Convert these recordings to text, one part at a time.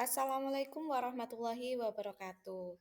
Assalamualaikum warahmatullahi wabarakatuh.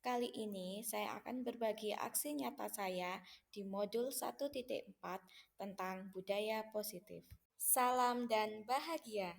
Kali ini saya akan berbagi aksi nyata saya di modul 1.4 tentang budaya positif. Salam dan bahagia.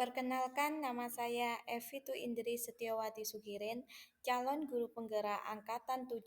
Perkenalkan, nama saya Evitu Indri Setiawati Sugirin, calon guru penggerak angkatan 7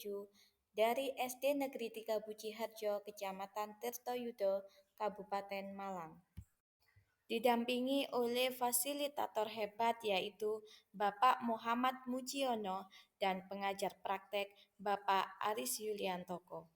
dari SD Negeri 3 Buciharjo, Kecamatan Tirtoyudo, Kabupaten Malang. Didampingi oleh fasilitator hebat yaitu Bapak Muhammad Mujiono dan pengajar praktek Bapak Aris Yuliantoko.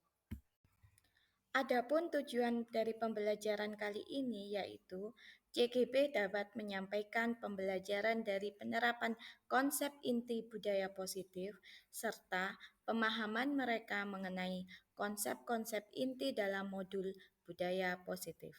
Adapun tujuan dari pembelajaran kali ini yaitu CGP dapat menyampaikan pembelajaran dari penerapan konsep inti budaya positif serta pemahaman mereka mengenai konsep-konsep inti dalam modul budaya positif.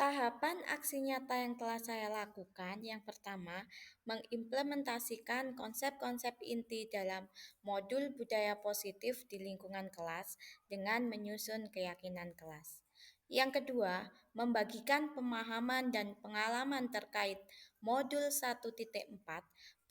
Tahapan aksi nyata yang telah saya lakukan, yang pertama, mengimplementasikan konsep-konsep inti dalam modul budaya positif di lingkungan kelas dengan menyusun keyakinan kelas. Yang kedua, membagikan pemahaman dan pengalaman terkait modul 1.4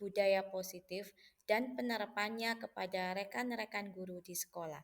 budaya positif dan penerapannya kepada rekan-rekan guru di sekolah.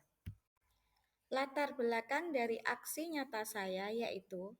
Latar belakang dari aksi nyata saya yaitu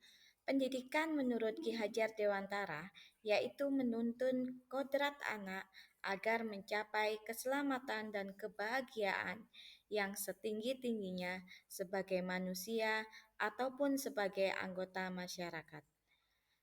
pendidikan menurut Ki Hajar Dewantara, yaitu menuntun kodrat anak agar mencapai keselamatan dan kebahagiaan yang setinggi-tingginya sebagai manusia ataupun sebagai anggota masyarakat.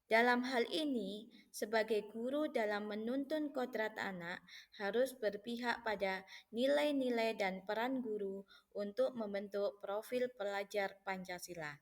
Dalam hal ini, sebagai guru dalam menuntun kodrat anak harus berpihak pada nilai-nilai dan peran guru untuk membentuk profil pelajar Pancasila.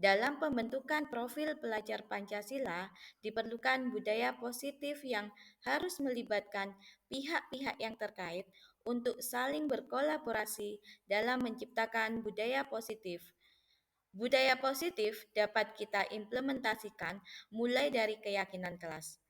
Dalam pembentukan profil pelajar Pancasila, diperlukan budaya positif yang harus melibatkan pihak-pihak yang terkait untuk saling berkolaborasi dalam menciptakan budaya positif. Budaya positif dapat kita implementasikan mulai dari keyakinan kelas.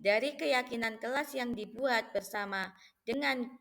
Dari keyakinan kelas yang dibuat bersama dengan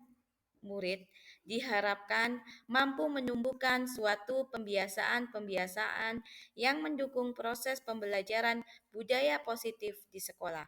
murid, diharapkan mampu menumbuhkan suatu pembiasaan-pembiasaan yang mendukung proses pembelajaran budaya positif di sekolah.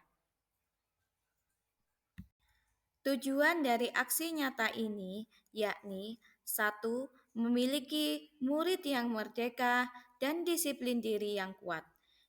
Tujuan dari aksi nyata ini yakni satu, memiliki murid yang merdeka dan disiplin diri yang kuat.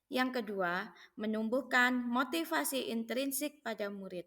Yang kedua, menumbuhkan motivasi intrinsik pada murid.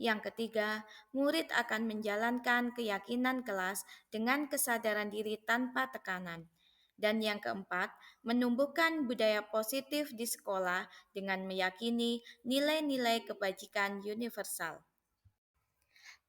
Yang ketiga, murid akan menjalankan keyakinan kelas dengan kesadaran diri tanpa tekanan. Dan yang keempat, menumbuhkan budaya positif di sekolah dengan meyakini nilai-nilai kebajikan universal.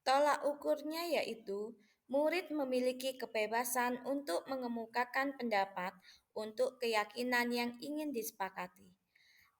Tolak ukurnya yaitu murid memiliki kebebasan untuk mengemukakan pendapat untuk keyakinan yang ingin disepakati.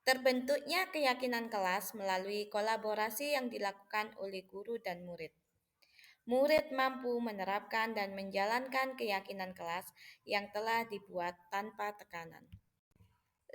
Terbentuknya keyakinan kelas melalui kolaborasi yang dilakukan oleh guru dan murid. Murid mampu menerapkan dan menjalankan keyakinan kelas yang telah dibuat tanpa tekanan.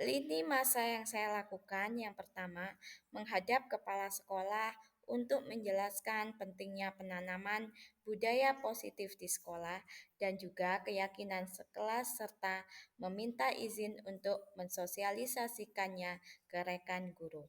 Lini masa yang saya lakukan yang pertama, menghadap kepala sekolah untuk menjelaskan pentingnya penanaman budaya positif di sekolah dan juga keyakinan sekelas serta meminta izin untuk mensosialisasikannya ke rekan guru.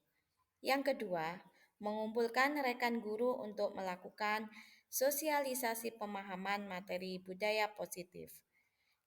Yang kedua, mengumpulkan rekan guru untuk melakukan sosialisasi pemahaman materi budaya positif.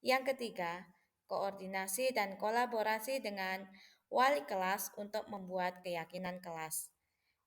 Yang ketiga, koordinasi dan kolaborasi dengan wali kelas untuk membuat keyakinan kelas.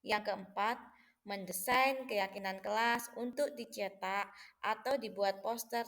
Yang keempat, mendesain keyakinan kelas untuk dicetak atau dibuat poster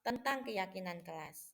tentang keyakinan kelas.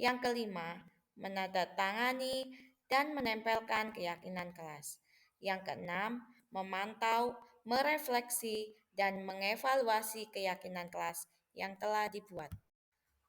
Yang kelima, menandatangani dan menempelkan keyakinan kelas. Yang keenam, memantau, merefleksi, dan mengevaluasi keyakinan kelas yang telah dibuat.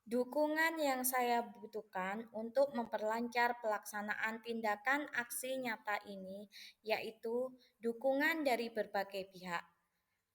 Dukungan yang saya butuhkan untuk memperlancar pelaksanaan tindakan aksi nyata ini yaitu dukungan dari berbagai pihak,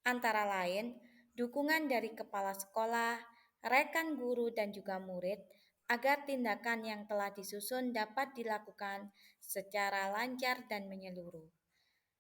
antara lain dukungan dari kepala sekolah, rekan guru dan juga murid agar tindakan yang telah disusun dapat dilakukan secara lancar dan menyeluruh.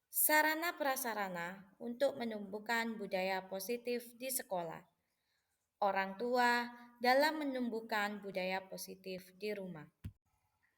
Sarana prasarana untuk menumbuhkan budaya positif di sekolah. Orang tua dalam menumbuhkan budaya positif di rumah.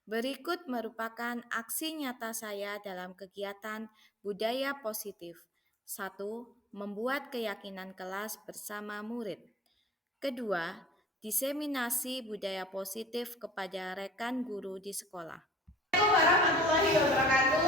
Berikut merupakan aksi nyata saya dalam kegiatan budaya positif. 1. Membuat keyakinan kelas bersama murid. Kedua, diseminasi budaya positif kepada rekan guru di sekolah. Assalamualaikum warahmatullahi wabarakatuh.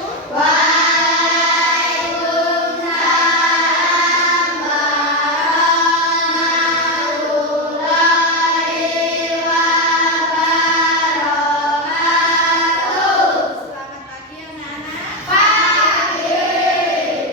Selamat pagi anak-anak. Pagi.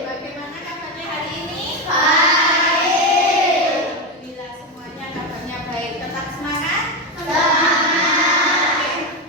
Bagaimana kabarnya hari ini? Baik. Alhamdulillah semuanya kabarnya baik. Tetap semangat? Semangat.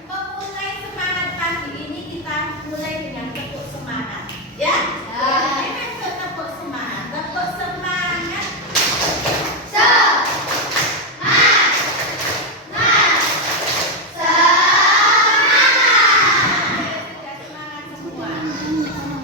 Memulai semangat pagi ini kita mulai dengan tepuk semangat. Ya? Ini tepuk semangat. Tepuk semangat.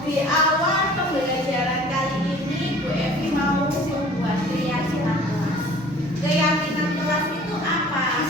Di awal pembelajaran kali ini, Bu Evi mau membuat keyakinan kelas. Keyakinan kelas itu apa?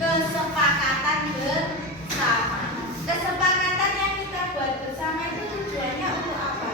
Kesepakatan bersama. Kesepakatan yang kita buat bersama itu tujuannya untuk apa?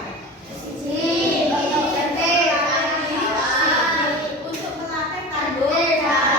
Untuk melatih tanggung jawab.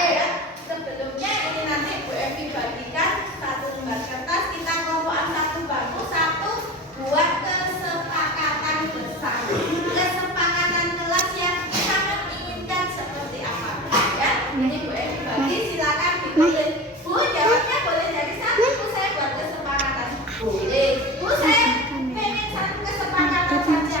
Sebelumnya ini nanti Bu Evi bagikan satu lembar kertas, kita kelompokan satu bangku, satu buat kesepakatan bersama. Kesepakatan kelas yang sangat inginkan seperti apa? Ya, ini Bu Evi bagi, silakan ditulis. Bu, jawabnya boleh dari satu. Bu, saya buat kesepakatan. Boleh. Bu, saya pengen satu kesepakatan saja.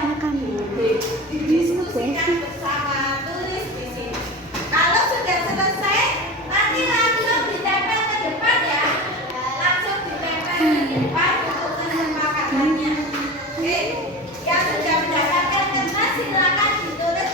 Boleh. Didiskusikan bersama, tulis di sini. Kalau sudah selesai, nanti langsung ditempel ke depan ya. Langsung ditempel ke depan untuk kesepakatannya. Oke, yang sudah mendapatkan kertas silakan ditulis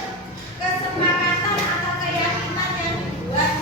kesepakatan atau keyakinan yang dibuat.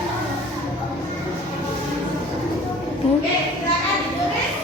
Oke, silakan ditulis.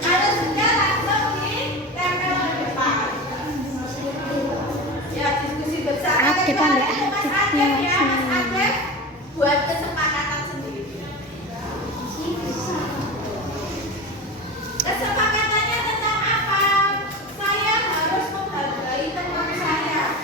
Kalau sudah langsung ditempel ke depan. Ya, diskusi bersama. Aktif, Anda. Mas Adep ya, Mas Adep buat kesepakatan sendiri. Kesepakatannya tentang apa? Saya harus menghargai teman saya.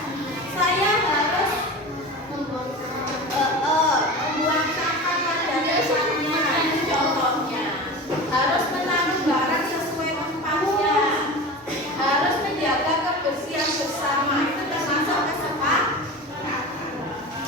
Saya harus membuang sampah pada tempatnya. Itu contohnya. Harus menaruh barang sesuai tempatnya. Harus menjaga kebersihan bersama. Itu termasuk kesepakatan.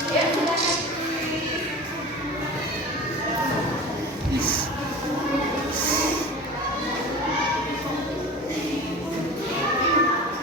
Ya, silakan ditulis.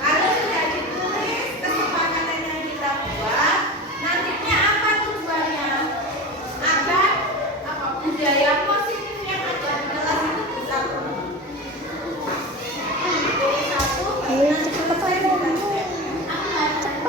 Kalau sudah ditulis kesepakatan yang kita buat, nantinya apa tujuannya? Agar budaya positif yang ada di kelas itu bisa tumbuh. Jadi satu, nanti selesai kita cek.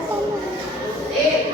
Boleh.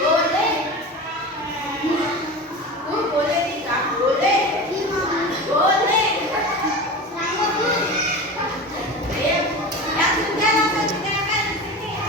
Boleh. Bu, boleh nikah? Boleh. Boleh. Yang sudah langsung ditanyakan di sini ya.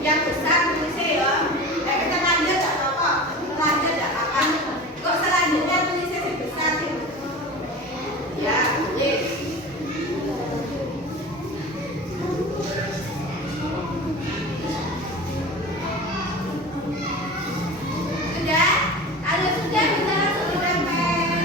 Yang besar tulisnya ya. Kita lanjut tak apa-apa. Lanjut tak apa. Kok selanjutnya tulisnya yang besar sih? Ya, boleh. Sudah? Kalau sudah bisa langsung ditempel.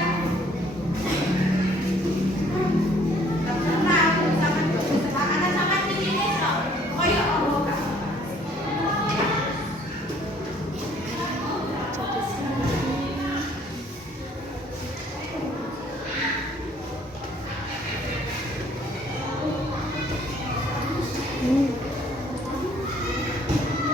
Terserah, sama kesepakatan sama ini. Oh ya,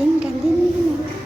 Kantin ini.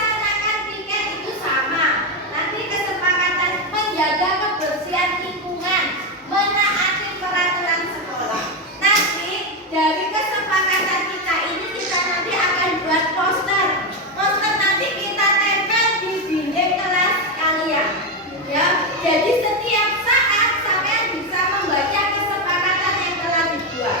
Jadi setiap saat sampean bisa membaca kesepakatan yang telah dibuat.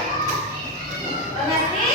Mengerti?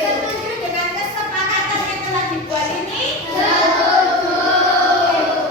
Setuju dengan kesepakatan yang telah dibuat ini? Setuju.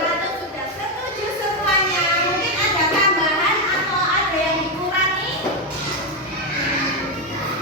Kalau sudah setuju semuanya, mungkin ada tambahan atau ada yang dikurangi?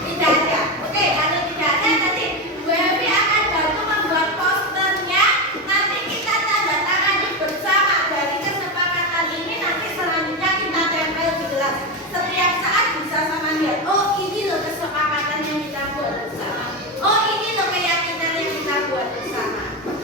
Tidak ada. Oke, kalau tidak ada nanti Bu Evi akan bantu membuat posternya. Nanti kita tanda tangani bersama dari kesepakatan ini. Nanti selanjutnya kita tempel di kelas. Setiap saat bisa sama lihat. Oh, ini loh kesepakatan yang kita buat bersama. Oh, ini loh keyakinan yang kita buat bersama.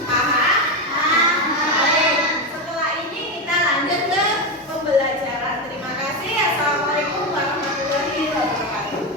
Paham? Baik. Setelah ini kita lanjut ke pembelajaran. Terima kasih. Assalamualaikum warahmatullahi wabarakatuh.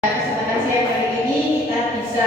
Kesempatan siang hari ini kita bisa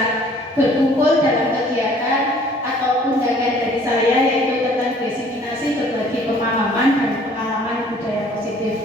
berkumpul dalam kegiatan ataupun bagian dari saya yaitu tentang desiminasi berbagi pemahaman dan pengalaman budaya positif.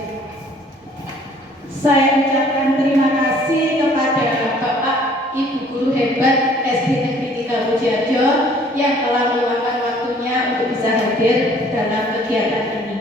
Saya ucapkan terima kasih kepada Bapak Ibu Guru hebat SD Negeri 3 Bojarjo yang telah meluangkan waktunya untuk bisa hadir dalam kegiatan ini.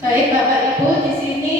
Baik Bapak Ibu, di sini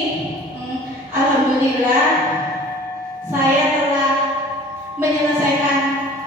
alhamdulillah saya telah menyelesaikan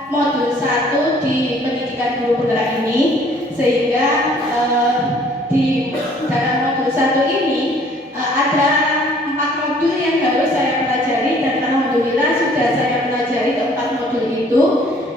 modul 1 di pendidikan guru penggerak ini, sehingga di dalam modul 1 ini ada 4 modul yang harus saya pelajari, dan alhamdulillah sudah saya pelajari ke-4 modul itu.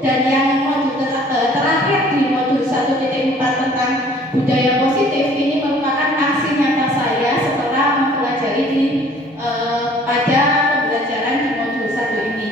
Dan yang modul terakhir di modul 1.4 tentang budaya positif ini merupakan aksi nyata saya setelah mempelajari pada pembelajaran di modul 1 ini.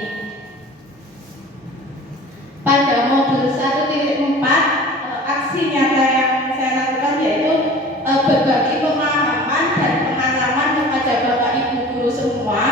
Pada modul 1.4 aksi nyata yang saya lakukan yaitu berbagi pemahaman dan pengalaman kepada Bapak Ibu guru semua,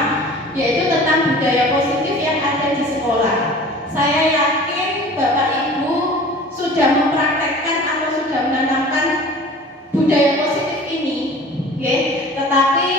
yaitu tentang budaya positif yang ada di sekolah. Saya yakin Bapak Ibu sudah mempraktekkan atau sudah menanamkan budaya positif ini, tetapi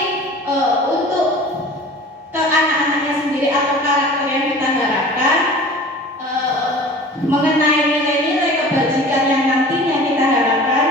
untuk ke anak-anaknya sendiri atau karakter yang kita harapkan mengenai nilai-nilai kebajikan yang nantinya kita harapkan,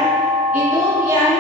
itu yang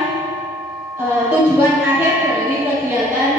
tujuan akhir dari kegiatan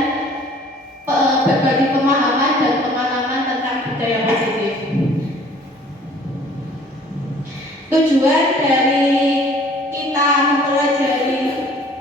berbagi pemahaman dan pengalaman tentang budaya positif. Tujuan dari kita mempelajari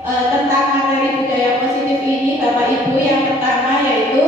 tentang materi budaya positif ini Bapak Ibu, yang pertama yaitu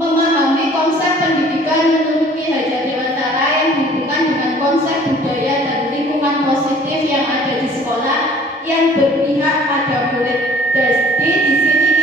memahami konsep pendidikan menurut Ki Hajar Dewantara yang dihubungkan dengan konsep budaya dan lingkungan positif yang ada di sekolah yang berpihak pada murid. Jadi di sini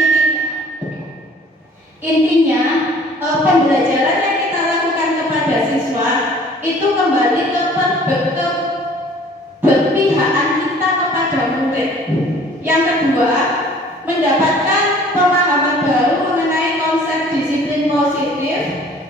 intinya pembelajaran yang kita lakukan kepada siswa itu kembali ke berpihakan kita kepada murid. Yang kedua, mendapatkan pemahaman baru mengenai konsep disiplin positif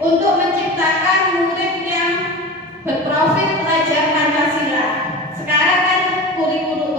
untuk menciptakan murid yang berprofil pelajar Pancasila. Sekarang kan kurikulum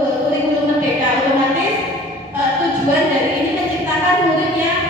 merdeka, otomatis tujuan dari ini menciptakan murid yang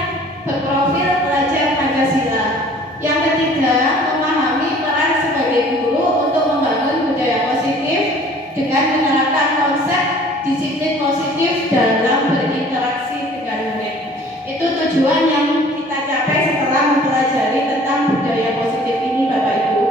berprofil pelajar Pancasila. Yang ketiga, memahami peran sebagai guru untuk membangun budaya positif dengan menerapkan konsep disiplin positif dalam berinteraksi dengan murid. Itu tujuan yang kita capai setelah mempelajari tentang budaya positif ini Bapak Ibu.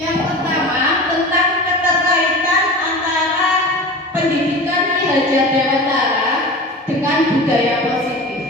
Yang pertama, tentang keterkaitan antara pendidikan Ki Hajar Dewantara dengan budaya positif.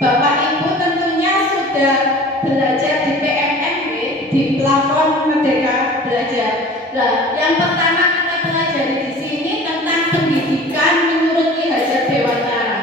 Bapak Ibu tentunya sudah belajar di PMMW, di Platform Merdeka Belajar. Nah, yang pertama kita pelajari di sini tentang pendidikan menurut Ki Hajar Dewantara.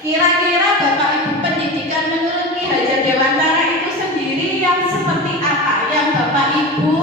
Kira-kira Bapak Ibu, pendidikan menurut Ki Hajar Dewantara itu sendiri yang seperti apa yang Bapak Ibu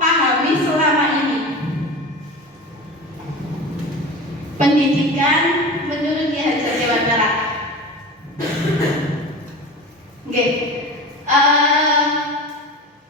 pahami selama ini? Pendidikan menurut Ki Hajar Dewantara.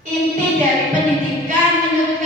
Inti dari pendidikan menurut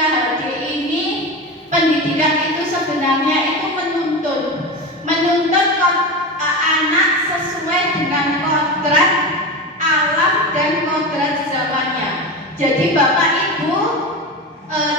Jadi Bapak Ibu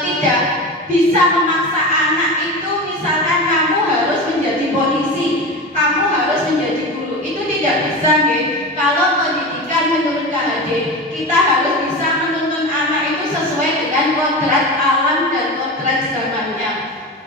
tidak bisa memaksa anak itu, misalkan kamu harus menjadi polisi, kamu harus menjadi guru. Itu tidak bisa, nggih. Kalau pendidikan menurut KHD, kita harus bisa menuntun anak itu sesuai dengan kodrat alam dan kodrat zamannya.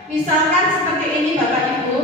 Misalkan seperti ini Bapak Ibu,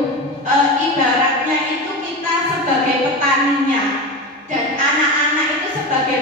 ibaratnya itu kita sebagai petaninya dan anak-anak itu sebagai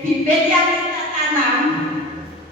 bibit yang kita tanam.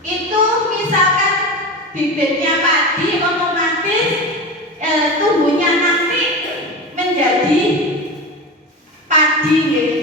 Itu misalkan bibitnya padi, otomatis tumbuhnya nanti menjadi padi.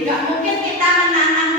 Nggak mungkin kita menanam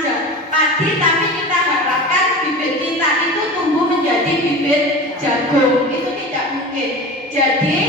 padi tapi kita harapkan bibit kita itu tumbuh menjadi bibit jagung. Itu tidak mungkin. Jadi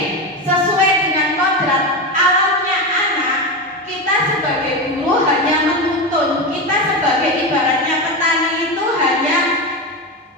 sesuai dengan kodrat alamnya anak, kita sebagai guru hanya menuntun. Kita sebagai ibaratnya petani itu hanya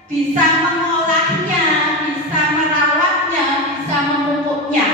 bisa mengolahnya, bisa merawatnya, bisa memupuknya.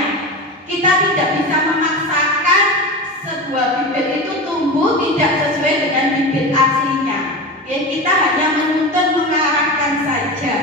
Kita tidak bisa memaksakan sebuah bibit itu tumbuh tidak sesuai dengan bibit aslinya. Ya, kita hanya menuntun, mengarahkan saja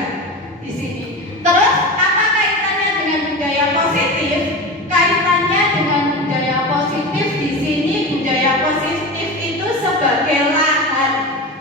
di sini. Terus apa kaitannya dengan budaya positif? Kaitannya dengan budaya positif di sini, budaya positif itu sebagai lahan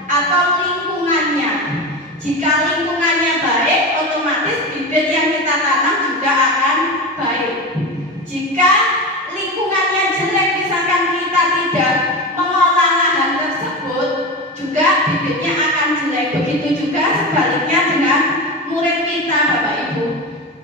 atau lingkungannya. Jika lingkungannya baik, otomatis bibit yang kita tanam juga akan baik. Jika lingkungannya jelek, misalkan kita tidak mengolah lahan tersebut, juga bibitnya akan jelek. Begitu juga sebaliknya dengan murid kita, Bapak Ibu.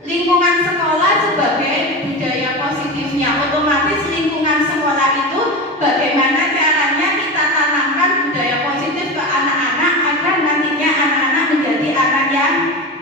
Lingkungan sekolah sebagai budaya positifnya, otomatis lingkungan sekolah itu bagaimana caranya kita tanamkan budaya positif ke anak-anak agar nantinya anak-anak menjadi anak yang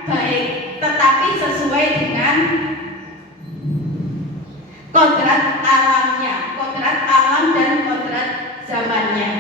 baik, tetapi sesuai dengan kodrat alamnya, kodrat alam dan kodrat zamannya.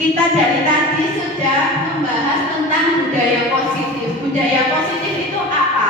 Kita dari tadi sudah membahas tentang budaya positif. Budaya positif itu apa?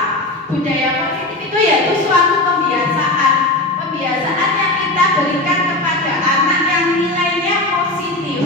Budaya positif itu yaitu suatu kebiasaan. Kebiasaan yang kita berikan kepada anak yang nilainya positif.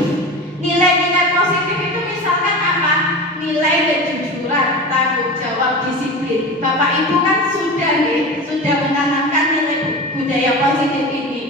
Nilai-nilai positif itu misalkan apa? Nilai kejujuran, tanggung jawab, disiplin. Bapak Ibu kan sudah menanamkan nilai budaya positif ini.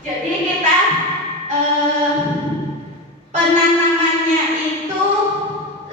Jadi kita penanamannya itu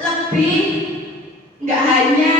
lebih nggak hanya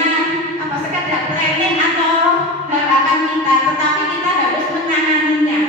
sekadar planning atau harapan kita, tetapi kita harus menanganinya,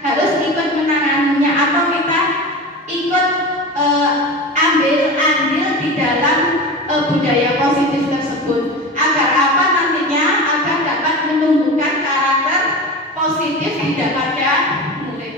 harus ikut menanganinya, atau kita ikut ambil andil di dalam budaya positif tersebut. Agar apa nantinya? Agar dapat menumbuhkan karakter positif di daripada murid.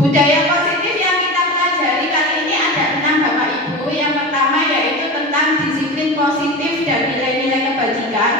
Budaya positif yang kita pelajari kali ini ada 6 Bapak Ibu. Yang pertama yaitu tentang disiplin positif dan nilai-nilai kebajikan.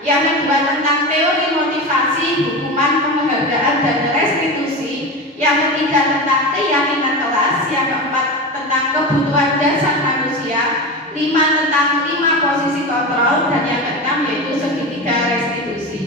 Yang kedua tentang teori motivasi, hukuman, penghargaan dan restitusi. Yang ketiga tentang keyakinan kelas. Yang keempat tentang kebutuhan dasar manusia. 5 tentang 5 posisi kontrol, dan yang keenam yaitu segitiga restitusi.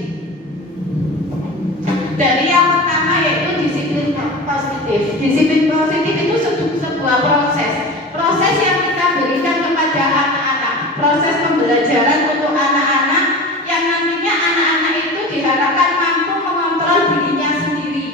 Dari yang pertama yaitu disiplin positif. Disiplin positif itu sebuah proses yang kita berikan kepada anak-anak, proses pembelajaran untuk anak-anak yang nantinya anak-anak itu diharapkan mampu mengontrol dirinya sendiri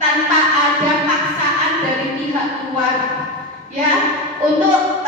tanpa ada paksaan dari pihak luar. Ya, untuk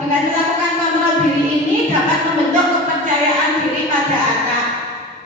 dengan melakukan kontrol diri ini dapat membentuk kepercayaan diri pada anak.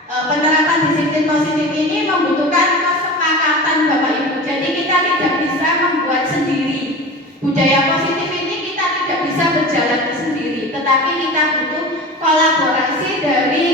Penerapan disiplin positif ini membutuhkan kesepakatan Bapak Ibu. Jadi kita tidak bisa membuat sendiri. Budaya positif ini kita tidak bisa berjalan sendiri, tetapi kita butuh kolaborasi dari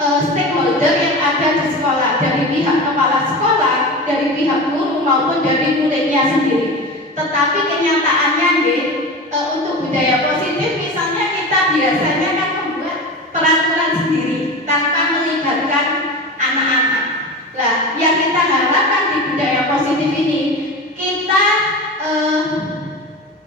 stakeholder yang ada di sekolah, dari pihak kepala sekolah, dari pihak guru maupun dari muridnya sendiri. Tetapi kenyataannya untuk budaya positif misalnya kita biasanya kan membuat peraturan sendiri tanpa melibatkan anak-anak. Nah, yang kita harapkan di budaya positif ini kita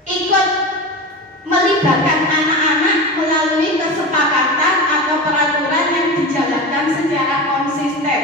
ikut melibatkan anak-anak melalui kesepakatan atau peraturan yang dijalankan secara konsisten.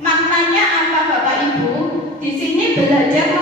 Maknanya apa Bapak Ibu? Di sini belajar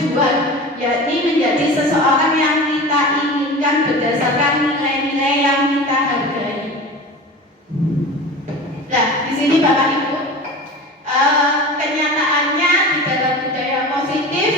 tujuan, yakni menjadi seseorang yang kita inginkan berdasarkan nilai-nilai yang kita hargai. Nah, di sini Bapak Ibu, kenyataannya di dalam budaya positif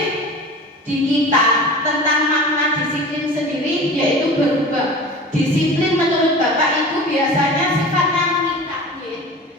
di kita tentang makna disiplin sendiri yaitu berubah. Disiplin menurut Bapak Ibu biasanya sifatnya mengikat.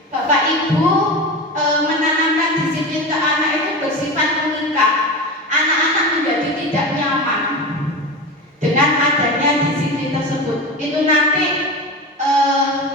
Bapak Ibu menanamkan disiplin ke anak itu bersifat mengikat. Anak-anak menjadi tidak nyaman dengan adanya disiplin tersebut. Itu nanti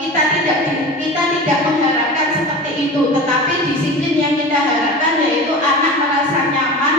kita tidak mengharapkan seperti itu, tetapi disiplin yang kita harapkan yaitu anak merasa nyaman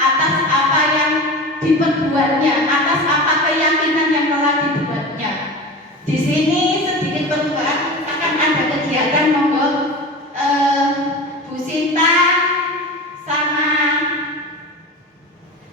atas apa yang diperbuatnya, atas apa keyakinan yang telah dibuatnya. Di sini sedikit perubahan, akan ada kegiatan monggo Bu Sinta sama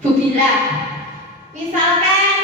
Bu Bila. Misalkan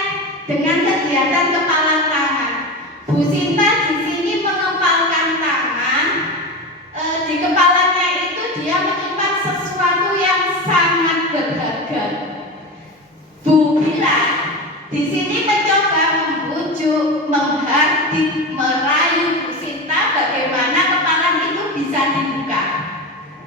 dengan kegiatan kepalan tangan, Bu Sinta di sini mengepalkan tangan, di kepalanya itu dia menyimpan sesuatu yang sangat berharga. Bu Bila di sini mencoba membujuk, menghardik, merayu Bu Sinta bagaimana kepalan itu bisa dibuka.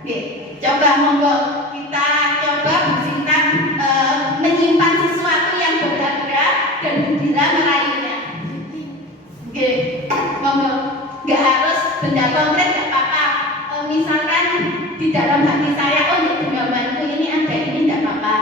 Oke, coba monggo kita coba Bu Sinta menyimpan sesuatu yang berharga dan Bu Bila merayunya. Oke, monggo. Nggak harus benda konkret, nggak apa-apa. Misalkan di dalam hati saya, oh di genggamanku ini ada ini, nggak apa-apa.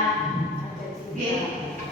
Oke,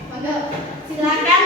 monggo. Silakan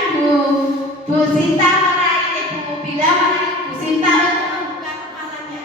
Bu Sinta meraih, Bu Bila meraih Bu Sinta untuk membuka kepalanya.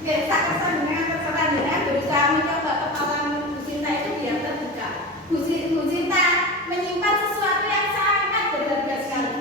Oke, saya dengan terserah berusaha mencoba kepala Bu Sinta itu biar terbuka. Bu Sinta menyimpan sesuatu yang sangat berharga sekali.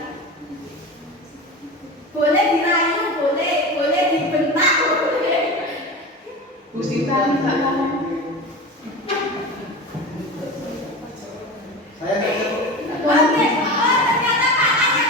Boleh dirayu, boleh dibentak, boleh. Bu Sinta misalkan. Saya nggak Oke, ternyata Pak yang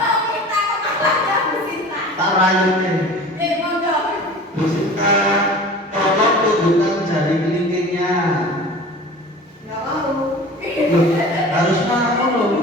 mau kita kepalanya Bu Sinta. tak rayu nih. Monggo. Bu Sinta, tolong tunjukkan jari kelingkingnya. Nggak mau. Loh, harus mau loh.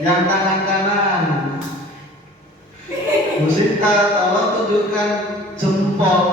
Yang tangan kanan. Bu Sinta, tolong tunjukkan jempol.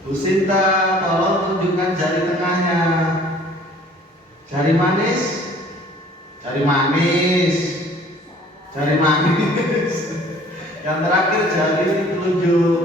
Bu Sinta, tolong tunjukkan jari tengahnya. Jari manis, jari manis, jari manis. Yang terakhir jari telunjuk.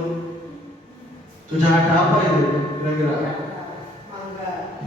Sudah ada apa itu kira-kira?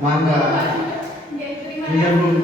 Mangga. Iya Bu.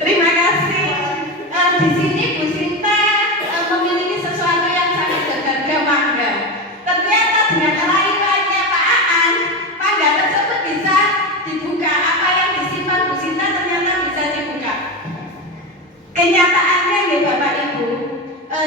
Terima kasih. Di sini Bu Sinta memiliki sesuatu yang sangat berharga, mangga. Ternyata dengan rayuannya Pak Aan, mangga tersebut bisa dibuka. Apa yang disimpan Bu Sinta ternyata bisa dibuka. Kenyataannya nih Bapak Ibu,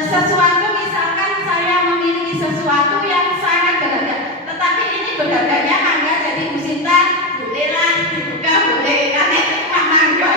sesuatu misalkan saya memiliki sesuatu yang sangat berharga, tetapi ini berharganya mangga, jadi Bu Sinta bolehlah dibuka, boleh karena itu cuma mangga.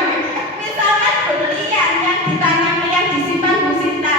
Misalkan berlian yang ditanam yang disimpan Bu Sinta,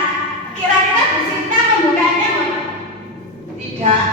kira-kira Bu Sinta membukanya tidak.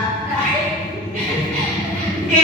Oke,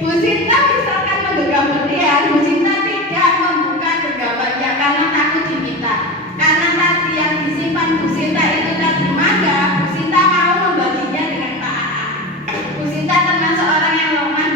Bu Sinta misalkan menggenggam berlian, Bu Sinta tidak membuka genggamannya karena takut diminta. Karena tadi yang disimpan Bu Sinta itu tadi mangga, Bu Sinta mau membaginya dengan Pak Aan. Bu Sinta termasuk orang yang lemah,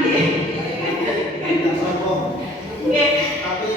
Tidak sombong. Oke. Tapi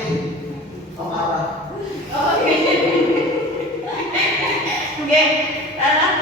pemarah. Oke. Oke.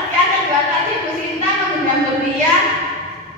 Yang kedua tadi Bu Sinta menggenggam berlian,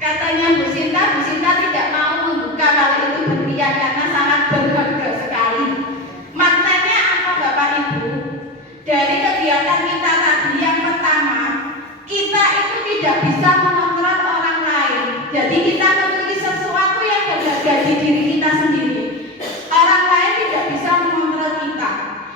katanya Bu Sinta tidak mau membuka kalau itu berlian karena sangat berharga sekali. Maknanya apa Bapak Ibu? Dari kegiatan kita tadi yang pertama, kita itu tidak bisa mengontrol orang lain. Jadi kita memiliki sesuatu yang berharga di diri kita sendiri. Orang lain tidak bisa mengontrol kita.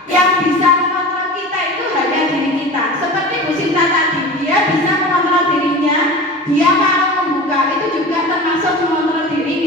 Yang bisa mengontrol kita itu hanya diri kita. Seperti Bu Sinta tadi, dia bisa mengontrol dirinya. Dia mau membuka, itu juga termasuk mengontrol diri.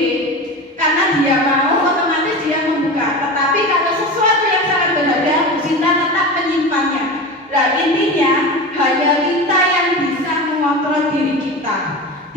Karena dia mau, otomatis dia membuka. Tetapi kalau sesuatu yang sangat berharga, Bu Sinta tetap menyimpannya. Nah intinya hanya kita yang bisa mengontrol diri kita.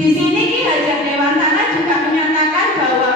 Di sini Ki Hajar Dewantara juga menyatakan bahwa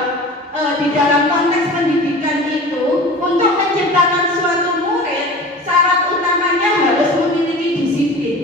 di dalam konteks pendidikan itu untuk menciptakan suatu murid syarat utamanya harus memiliki disiplin.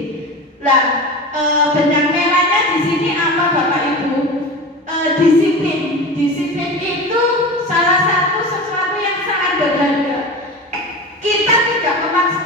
Nah, benang merahnya di sini apa Bapak Ibu? Disiplin. Disiplin itu salah satu sesuatu yang sangat berharga. Kita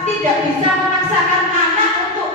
tidak bisa memaksakan anak untuk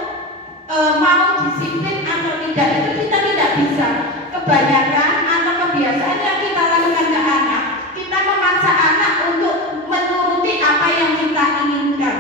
mau disiplin atau tidak, itu kita tidak bisa. Kebanyakan atau kebiasaan yang kita lakukan ke anak, kita memaksa anak untuk menuruti apa yang kita inginkan.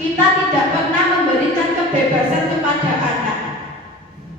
Kita tidak pernah memberikan kebebasan kepada anak.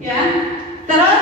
Ya, terus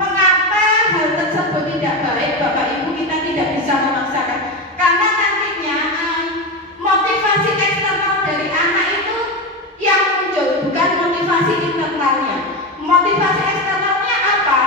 mengapa hal tersebut tidak baik, Bapak Ibu? Kita tidak bisa memaksakan, karena nantinya motivasi eksternal dari anak itu yang muncul, bukan motivasi internalnya. Motivasi eksternalnya apa?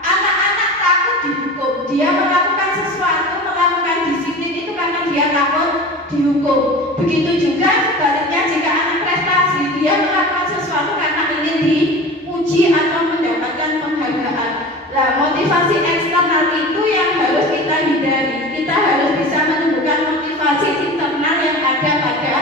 Anak-anak takut dihukum. Dia melakukan sesuatu, melakukan disiplin itu karena dia takut dihukum. Begitu juga sebaliknya, jika anak prestasi, dia melakukan sesuatu karena ingin diuji atau mendapatkan penghargaan. Nah, motivasi eksternal itu yang harus kita hindari. Kita harus bisa menemukan motivasi internal yang ada pada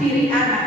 diri anak.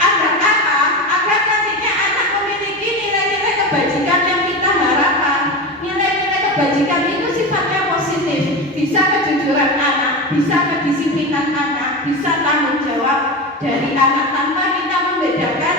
Agar apa? Agar nantinya anak memiliki nilai-nilai kebajikan yang kita harapkan. Nilai-nilai kebajikan itu sifatnya positif. Bisa kejujuran anak, bisa kedisiplinan anak, bisa tanggung jawab dari anak tanpa kita membedakan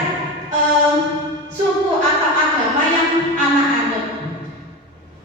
suku atau agama yang anak anut.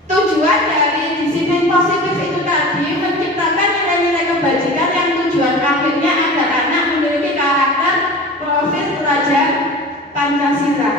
Tujuan dari disiplin positif itu tadi menciptakan nilai-nilai kebajikan yang tujuan akhirnya agar anak memiliki karakter profil pelajar Pancasila.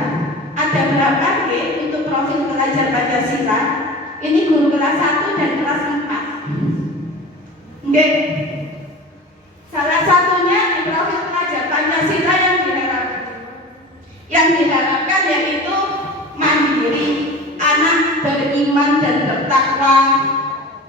Ada berapa untuk profil pelajar Pancasila? Ini guru kelas 1 dan kelas 4. Oke. Salah satunya di profil pelajar Pancasila yang diharapkan yaitu mandiri, anak beriman dan bertakwa,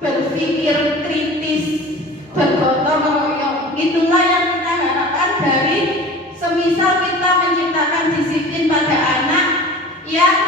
berpikir kritis, bergotong royong. Itulah yang kita harapkan dari semisal kita menciptakan disiplin pada anak yang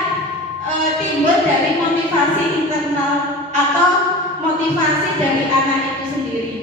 timbul dari motivasi internal atau motivasi dari anak itu sendiri.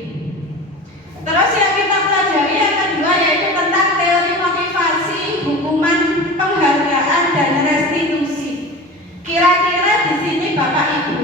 Terus yang kita pelajari yang kedua yaitu tentang teori motivasi, hukuman, penghargaan dan restitusi. Kira-kira di sini Bapak Ibu,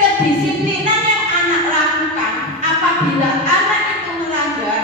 kedisiplinan yang anak lakukan apabila anak itu melanggar,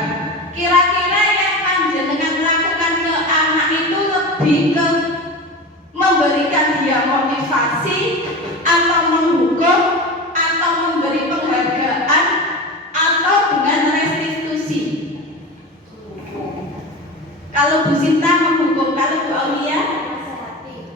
kira-kira yang panjenengan lakukan ke anak itu lebih ke memberikan dia motivasi atau menghukum atau memberi penghargaan atau dengan restitusi. Kalau Bu Sinta menghukum, kalau Bu Aulia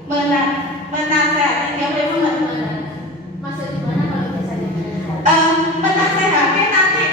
menasehati. Dia memang Masuk di mana kalau biasanya menasehati nanti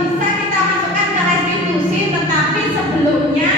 bisa kita masukkan ke restitusi, tetapi sebelumnya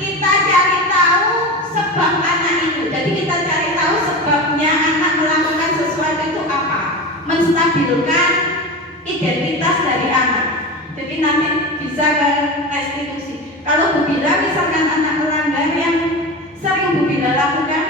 kita cari tahu sebab anak itu. Jadi kita cari tahu sebabnya anak melakukan sesuatu itu apa, menstabilkan identitas dari anak. Jadi nanti bisa ke restitusi. Kalau Bu Bila misalkan anak melanggar, yang sering Bu Bila lakukan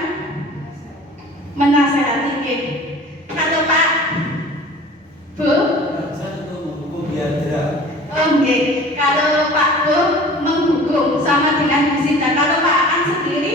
menasehati. Kalau Pak Bu, Saya untuk menghukum biar tidak. oke. Kalau Pak Bu menghukum sama dengan Bu Sinta. Kalau Pak Aan sendiri,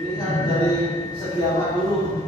Ini kan dari segi apa dulu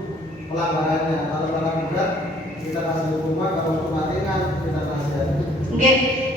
pelanggarannya. Kalau pelanggaran berat kita kasih hukuman, kalau hukuman ringan kita kasih. oke.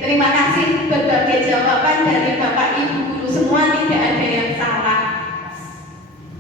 Terima kasih berbagai jawaban dari Bapak Ibu guru semua, tidak ada yang salah.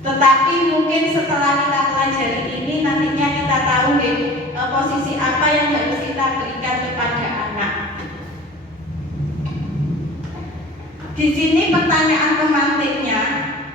Tetapi mungkin setelah kita pelajari ini nantinya kita tahu posisi apa yang harus kita berikan kepada anak. Di sini pertanyaan pemantiknya,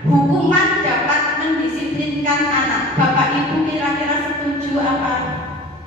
hukuman dapat mendisiplinkan anak. Bapak Ibu kira-kira setuju apa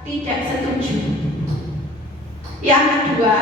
tidak setuju? Yang kedua,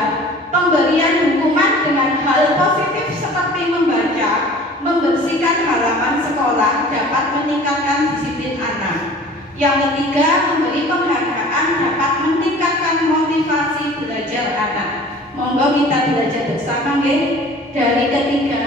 pemberian hukuman dengan hal positif seperti membaca, membersihkan halaman sekolah dapat meningkatkan disiplin anak. Yang ketiga, memberi penghargaan dapat meningkatkan motivasi belajar anak. Monggo kita belajar bersama dari ketiga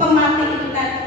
pemantik itu tadi.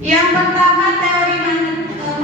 Yang pertama teori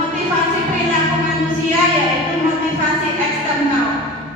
motivasi perilaku manusia yaitu motivasi eksternal.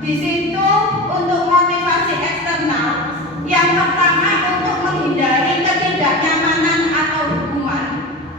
Di situ untuk motivasi eksternal yang pertama untuk menghindari ketidaknyamanan atau hukuman.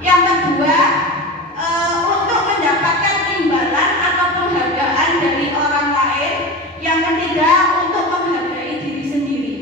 Yang kedua untuk mendapatkan imbalan atau penghargaan dari orang lain. Yang ketiga untuk menghargai diri sendiri.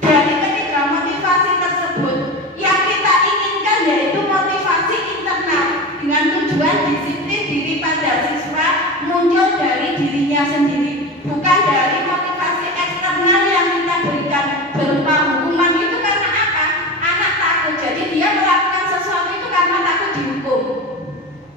Dari ketiga motivasi tersebut yang kita inginkan yaitu motivasi internal dengan tujuan disiplin diri pada siswa muncul dari dirinya sendiri, bukan dari motivasi eksternal yang kita berikan berupa hukuman. Itu karena apa? Anak takut, jadi dia melakukan sesuatu itu karena takut dihukum.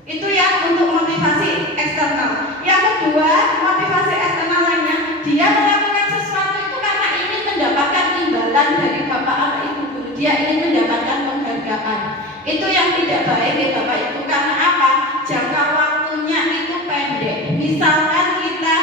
Itu yang untuk motivasi eksternal. Yang kedua, motivasi eksternal lainnya, dia melakukan sesuatu itu karena ingin mendapatkan imbalan dari bapak atau ibu guru. Dia ingin mendapatkan penghargaan. Itu yang tidak baik ya Bapak Ibu. Karena apa? Jangka waktunya itu pendek. Misalkan kita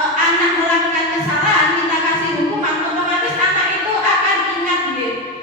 anak melakukan kesalahan, kita kasih hukuman, otomatis anak itu akan ingat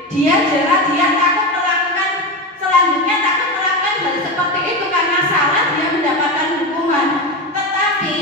dia jerah, dia takut melakukan selanjutnya, takut melakukan hal seperti itu karena salah, dia mendapatkan hukuman. Tetapi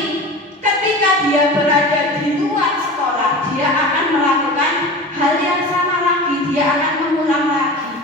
ketika dia berada di luar sekolah, dia akan melakukan hal yang sama lagi, dia akan mengulang lagi.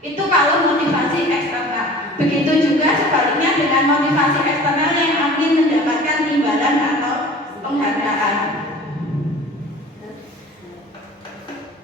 Itu kalau motivasi eksternal. Begitu juga sebaliknya dengan motivasi eksternal yang ingin mendapatkan imbalan atau penghargaan.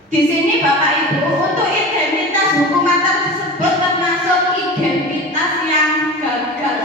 Di sini Bapak Ibu, untuk identitas hukuman tersebut termasuk identitas yang gagal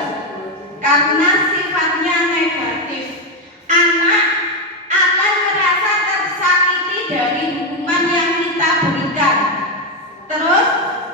karena sifatnya negatif. Anak akan merasa tersakiti dari hukuman yang kita berikan. Terus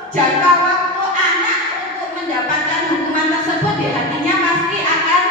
jangka waktu anak untuk mendapatkan hukuman tersebut di hatinya pasti akan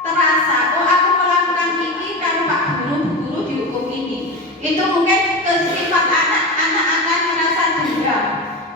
terasa, oh aku melakukan ini karena Pak Guru dihukum ini. Itu mungkin sifat anak akan merasa dendam,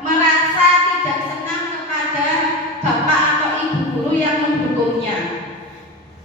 merasa tidak senang kepada bapak atau ibu guru yang menghukumnya.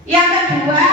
Yang kedua,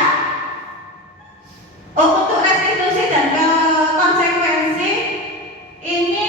untuk restitusi dan konsekuensi ini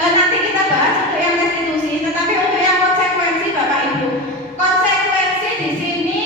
nanti kita bahas untuk yang restitusi, tetapi untuk yang konsekuensi Bapak Ibu, konsekuensi di sini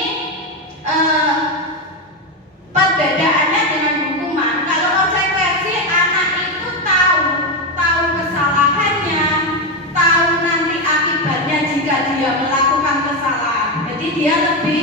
perbedaannya dengan hukuman. Kalau konsekuensi anak itu tahu kesalahannya, tahu nanti akibatnya jika dia melakukan kesalahan. Jadi dia lebih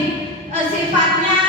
sifatnya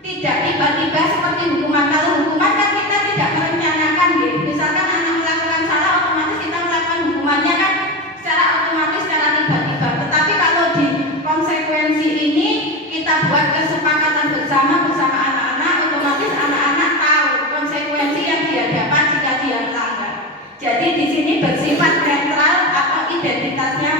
tidak tiba-tiba seperti hukuman. Kalau hukuman kan kita tidak merencanakan, gitu. Misalkan anak melakukan salah, otomatis kita melakukan hukumannya kan secara otomatis, secara tiba-tiba. Tetapi kalau di konsekuensi ini kita buat kesepakatan bersama anak-anak, otomatis anak-anak tahu konsekuensi yang dia dapat jika dia melanggar. Jadi di sini bersifat netral atau identitasnya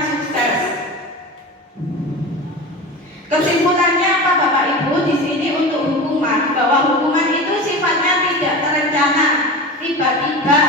sukses. Kesimpulannya apa Bapak Ibu? Di sini untuk hukuman, bahwa hukuman itu sifatnya tidak terencana, tiba-tiba.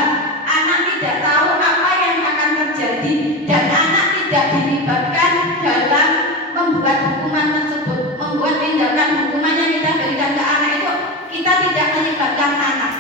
Anak tidak tahu apa yang akan terjadi dan anak tidak dilibatkan dalam membuat hukuman tersebut, membuat tindakan hukuman yang kita berikan ke anak itu kita tidak melibatkan anak.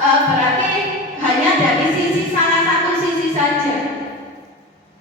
Berarti hanya dari sisi salah satu sisi saja.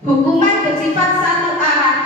Hukuman bersifat satu arah.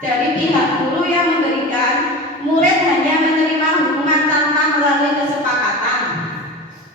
Dari pihak guru yang memberikan, murid hanya menerima hukuman tanpa melalui kesepakatan.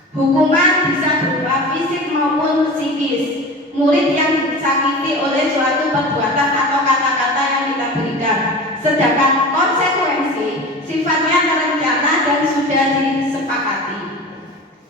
Hukuman bisa berupa fisik maupun psikis. Murid yang disakiti oleh suatu perbuatan atau kata-kata yang kita berikan. Sedangkan konsekuensi sifatnya terencana dan sudah disepakati.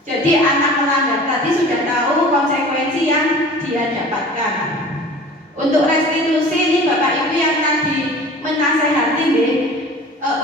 Jadi anak melanggar tadi sudah tahu konsekuensi yang dia dapatkan. Untuk restitusi ini Bapak Ibu yang tadi menasehati,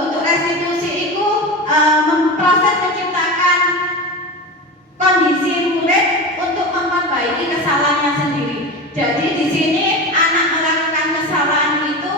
untuk restitusi itu proses menciptakan kondisi murid untuk memperbaiki kesalahannya sendiri. Jadi di sini anak melakukan kesalahan itu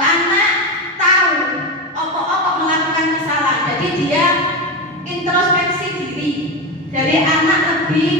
anak tahu okok melakukan kesalahan. Jadi dia introspeksi diri. Jadi anak lebih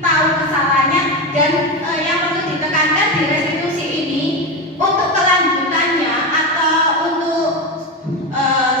tahu kesalahannya dan yang perlu ditekankan di restitusi ini untuk kelanjutannya atau untuk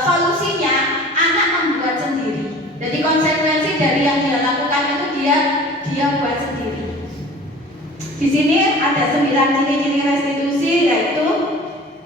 solusinya anak membuat sendiri. Jadi konsekuensi dari yang dia lakukan itu dia buat sendiri. Di sini ada 9 ciri-ciri restitusi, yaitu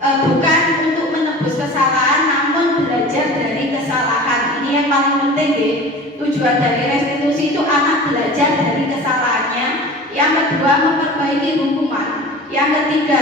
bukan untuk menebus kesalahan, namun belajar dari kesalahan. Ini yang paling penting ya. Tujuan dari restitusi itu anak belajar dari kesalahannya. Yang kedua, memperbaiki hukuman. Yang ketiga,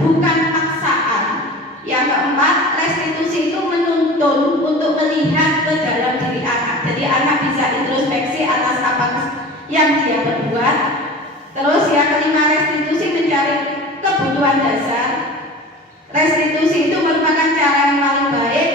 bukan paksaan. Yang keempat, restitusi itu menuntun untuk melihat ke dalam diri anak. Jadi anak bisa introspeksi atas apa yang dia perbuat. Terus yang kelima, restitusi mencari kebutuhan dasar. Restitusi itu merupakan cara yang paling baik.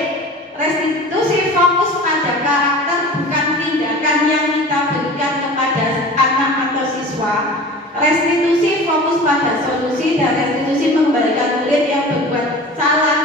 Restitusi fokus pada karakter, bukan tindakan yang kita berikan kepada anak atau siswa. Restitusi fokus pada solusi, dan restitusi mengembalikan murid yang berbuat salah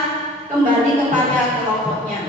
kembali kepada kelompoknya.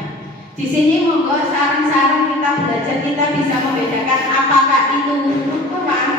Di sini monggo sarang-sarang kita belajar, kita bisa membedakan apakah itu hukuman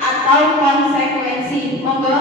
atau konsekuensi. Monggo.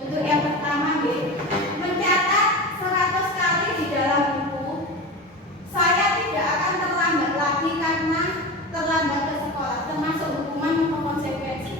Untuk yang pertama, mencatat 100 kali di dalam buku. Saya tidak akan terlambat lagi karena terlambat ke sekolah, termasuk hukuman atau konsekuensi.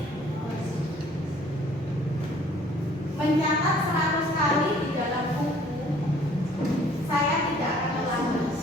Mencatat 100 kali di dalam buku. Saya tidak akan terlambat.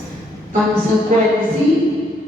Konsekuensi.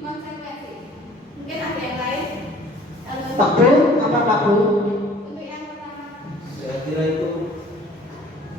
Konsekuensi. Mungkin ada yang lain? Pak Bu, apa Pak Bu? Untuk yang pertama, Saya kira itu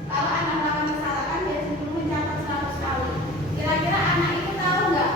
kalau anak melakukan kesalahan dia disuruh mencatat 100 kali. Kira-kira anak itu tahu nggak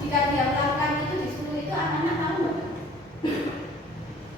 jika dia melakukan itu disuruh itu, anak-anak tahu nggak?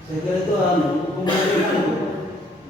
saya kira itu hukuman ringan.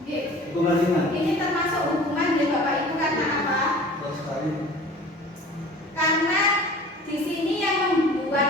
Oke. Hukuman ringan. Ini termasuk hukuman ya Bapak Ibu, karena apa? Terus sekali. Karena di sini yang membuat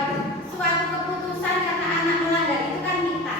suatu keputusan karena anak melanggar itu kan kita.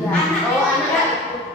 Ya. Anak Oh, anak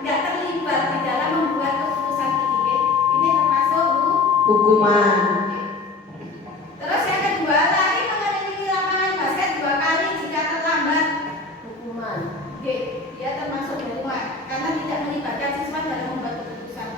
nggak terlibat di dalam membuat keputusan ini. Oke? Ini termasuk Hukuman. Terus yang kedua, lari mengelilingi lapangan basket 2 kali jika terlambat. hukuman. Oke, dia termasuk hukuman karena tidak melibatkan siswa dalam membuat keputusan.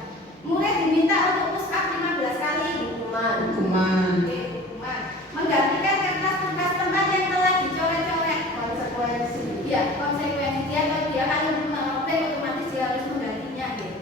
Murid diminta untuk push up 15 kali. Hukuman. Hukuman. Oke, hukuman. Menggantikan kertas tugas teman yang telah dicoret-coret. Konsekuensi. Ya, konsekuensi dia kalau dia kalau menolak otomatis dia harus menggantinya. Gitu.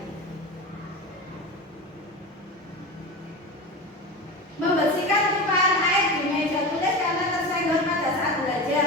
Membersihkan tumpahan air di meja tulis karena tersenggol pada saat belajar.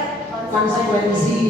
Konsekuensi.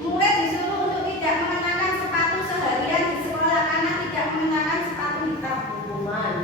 Murid disuruh untuk tidak mengenakan sepatu seharian di sekolah karena tidak mengenakan sepatu hitam. Hukuman.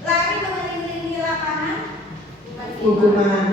Lari mengelilingi lapangan. Hukuman.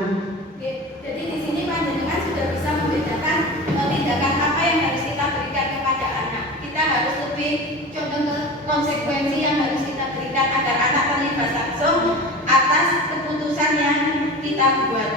Oke, jadi di sini panjenengan sudah bisa membedakan tindakan apa yang harus kita berikan kepada anak. Kita harus lebih condong ke konsekuensi yang harus kita berikan agar anak terlibat langsung atas keputusan yang kita buat.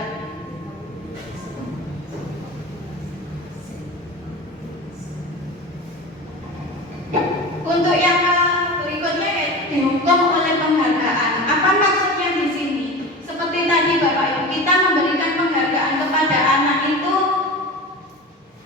Untuk yang berikutnya dihukum oleh penghargaan. Apa maksudnya di sini? Seperti tadi Bapak Ibu, kita memberikan penghargaan kepada anak itu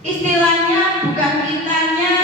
istilahnya bukan kitanya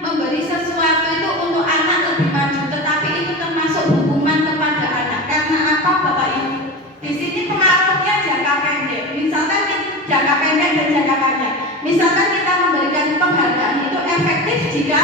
memberi sesuatu itu untuk anak lebih maju, tetapi itu termasuk hukuman kepada anak. Karena apa Bapak Ibu? Di sini pengaruhnya jangka pendek. Misalkan jangka pendek dan jangka panjang. Misalkan kita memberikan penghargaan itu efektif jika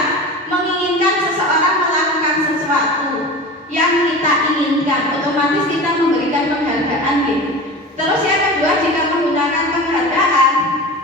menginginkan seseorang melakukan sesuatu yang kita inginkan, otomatis kita memberikan penghargaan gitu. Terus yang kedua, jika menggunakan penghargaan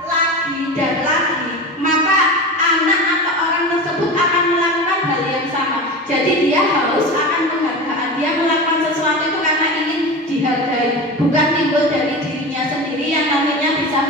lagi dan lagi, maka anak atau orang tersebut akan melakukan hal yang sama. Jadi dia haus akan penghargaan. Dia melakukan sesuatu itu karena ingin dihargai, bukan timbul dari dirinya sendiri yang nantinya bisa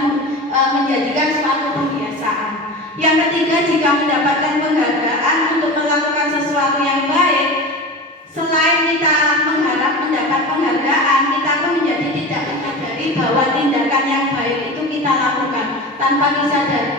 menjadikan suatu kebiasaan. Yang ketiga, jika mendapatkan penghargaan untuk melakukan sesuatu yang baik, selain kita mengharap mendapat penghargaan, kita pun menjadi tidak menyadari bahwa tindakan yang baik itu kita lakukan tanpa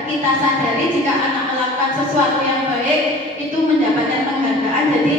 kita sadari jika anak melakukan sesuatu yang baik itu mendapatkan penghargaan. Jadi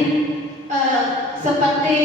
seperti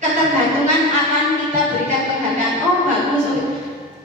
ketergantungan akan kita berikan penghargaan. Oh bagus.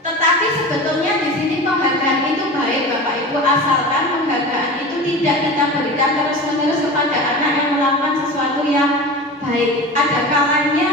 Tetapi sebetulnya di sini penghargaan itu baik Bapak Ibu, asalkan penghargaan itu tidak kita berikan terus-menerus kepada anak yang melakukan sesuatu yang baik. Ada kalanya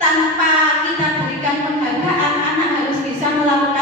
tanpa kita berikan penghargaan, anak harus bisa melakukan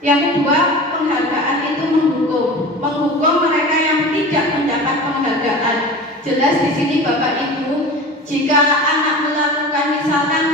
Yang kedua, penghargaan itu menghukum mereka yang tidak mendapat penghargaan. Jelas di sini Bapak Ibu, jika anak melakukan misalkan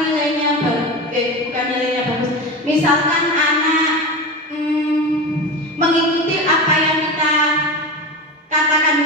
bukan nilainya bagus, misalkan anak mengikuti apa yang kita katakan,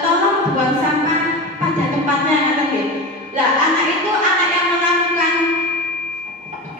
tolong buang sampah pada tempatnya, lah anak itu anak yang melakukan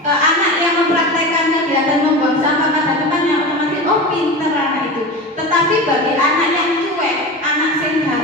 anak yang mempraktekkan kegiatan membuang sampah pada tempatnya, otomatis pinter anak itu. Tetapi bagi anak yang cuek, anak sehingga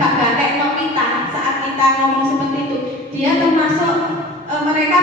gak gatek no kita saat kita ngomong seperti itu, dia termasuk mereka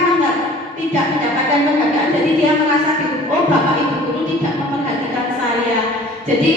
tidak mendapatkan penghargaan. Jadi dia merasa bapak ibu guru tidak memperhatikan saya. Jadi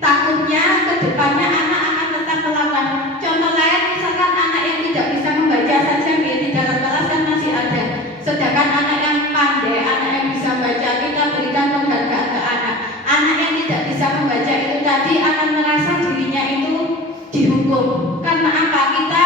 takutnya ke depannya anak akan tetap melakukan. Contoh lain, misalkan anak yang tidak bisa membaca saja di dalam kelas kan masih ada. Sedangkan anak yang pandai, anak yang bisa baca, kita berikan penghargaan ke anak. Anak yang tidak bisa membaca itu tadi akan merasa dirinya itu dihukum. Karena apa? Kita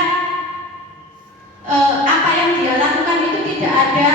apa yang dia lakukan itu tidak ada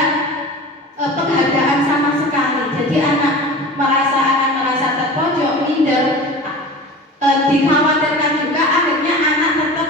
penghargaan sama sekali. Jadi anak merasa terpojok, minder, dikhawatirkan juga akhirnya anak tetap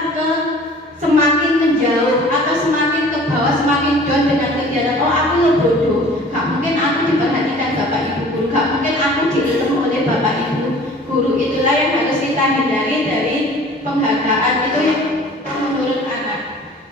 semakin menjauh atau semakin ke bawah, semakin down dengan kegiatan. Aku lo bodoh, gak mungkin aku diperhatikan bapak ibu guru, gak mungkin aku diilham oleh bapak ibu guru. Itulah yang harus kita hindari dari penghargaan itu yang menurut anak.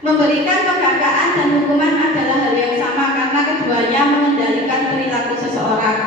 Memberikan penghargaan dan hukuman adalah hal yang sama karena keduanya mengendalikan perilaku seseorang.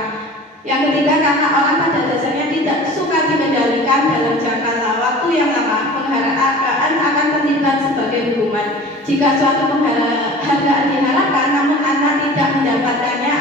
Yang ketiga, karena orang pada dasarnya tidak suka dikendalikan dalam jangka waktu yang lama, penghargaan akan terlibat sebagai hukuman. Jika suatu penghargaan diharapkan namun anak tidak mendapatkannya,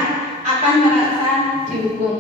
akan merasa dihukum.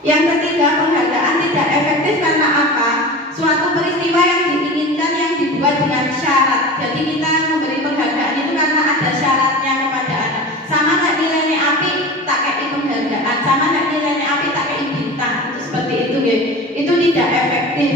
Yang ketiga, penghargaan tidak efektif karena apa? Suatu peristiwa yang diinginkan yang dibuat dengan syarat. Jadi kita memberi penghargaan itu karena ada syaratnya kepada anak. Sama nggak nilainya api, tak kayak penghargaan. Sama nggak nilainya api, tak kayak bintang. Itu seperti itu, gitu. Itu tidak efektif.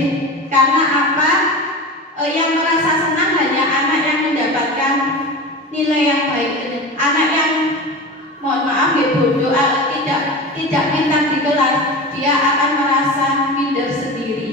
Karena apa? Yang merasa senang hanya anak yang mendapatkan nilai yang baik. Anak yang mohon maaf bodoh, tidak pintar di kelas, dia akan merasa minder sendiri.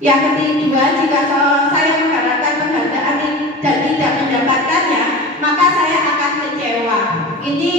Yang kedua, jika saya mengharapkan penghargaan dan tidak mendapatkannya, maka saya akan kecewa. Ini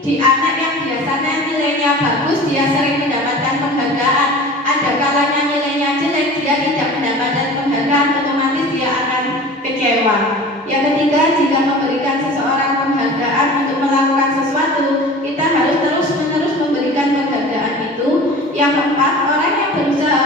di anak yang biasanya nilainya bagus, dia sering mendapatkan penghargaan. Ada kalanya nilainya jelek, dia tidak mendapatkan penghargaan, otomatis dia akan kecewa. Yang ketiga, jika memberikan seseorang penghargaan untuk melakukan sesuatu, kita harus terus-menerus memberikan penghargaan itu. Yang keempat, orang yang berusaha,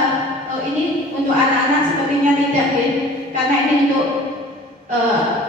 ini untuk anak-anak sepertinya tidak, karena ini untuk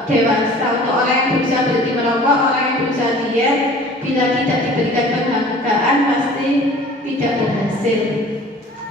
dewasa. Untuk orang yang berusaha berhenti merokok, orang yang berusaha diet, bila tidak diberikan penghargaan pasti tidak berhasil.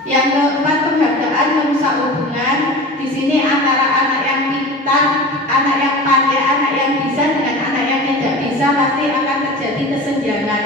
Yang keempat, penghargaan merusak hubungan. Di sini antara anak yang pintar, anak yang pandai, anak yang bisa dengan anak yang tidak bisa, pasti akan terjadi kesenjangan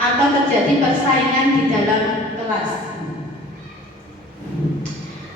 atau terjadi persaingan di dalam kelas.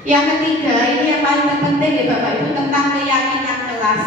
Yang ketiga, ini yang paling terpenting ya Bapak Ibu, tentang keyakinan kelas.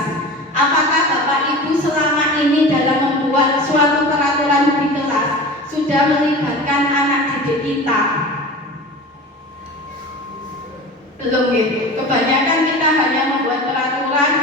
Apakah Bapak Ibu selama ini dalam membuat suatu peraturan di kelas sudah melibatkan anak didik kita? Belum ya. Kebanyakan kita hanya membuat peraturan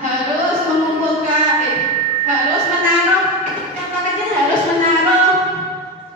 harus mengumpulkan, harus menaruh, contoh kecil harus menaruh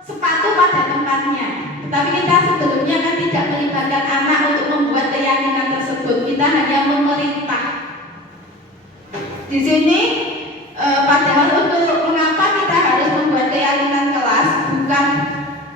sepatu pada tempatnya. Tapi kita sebelumnya kan tidak melibatkan anak untuk membuat keyakinan tersebut. Kita hanya memerintah. Di sini padahal untuk mengapa kita harus membuat keyakinan kelas, bukan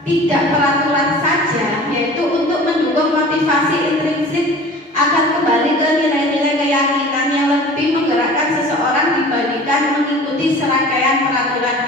tidak peraturan saja, yaitu untuk mendukung motivasi intrinsik agar kembali ke nilai-nilai keyakinan yang lebih menggerakkan seseorang dibandingkan mengikuti serangkaian peraturan.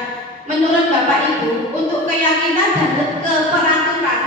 Menurut Bapak Ibu, untuk keyakinan dan keperaturan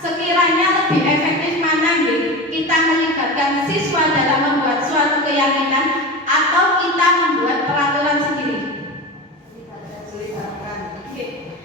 sekiranya lebih efektif mana nih? Kita melibatkan siswa dalam membuat suatu keyakinan atau kita membuat peraturan sendiri?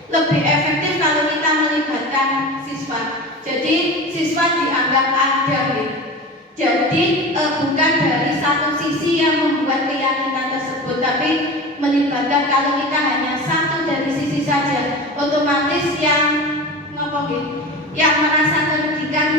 Lebih efektif kalau kita melibatkan siswa. Jadi siswa dianggap ada nih. Jadi bukan dari satu sisi yang membuat keyakinan tersebut, tapi melibatkan. Kalau kita hanya satu dari sisi saja, psikologis yang yang merasa merugikan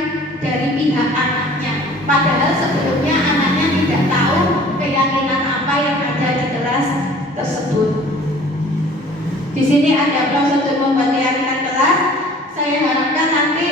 dari pihak anaknya. Padahal sebelumnya anaknya tidak tahu keyakinan apa yang ada di kelas tersebut. Di sini ada prosedur membuat keyakinan kelas. Saya harapkan nanti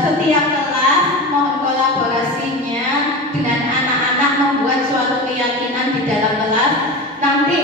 setiap kelas mohon kolaborasinya dengan anak-anak membuat suatu keyakinan di dalam kelas. Nanti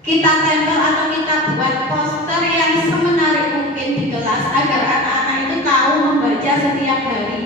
kita tempel atau kita buat poster yang semenarik mungkin di kelas agar anak-anak itu tahu membaca setiap hari.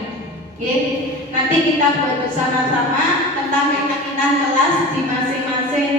Nanti kita buat bersama-sama tentang keyakinan kelas di masing-masing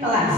kelas.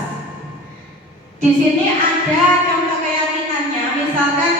Di sini ada contoh keyakinannya, misalkan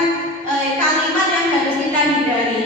kalimat yang harus kita hindari,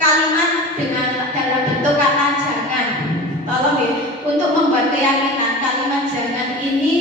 kalimat dalam bentuk kata jangan. Tolong ya, untuk membuat keyakinan kalimat jangan ini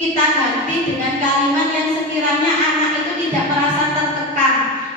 kita ganti dengan kalimat yang sekiranya anak itu tidak merasa tertekan.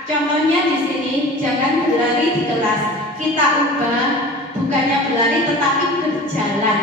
Contohnya di sini, jangan berlari di kelas. Kita ubah bukannya berlari tetapi berjalan.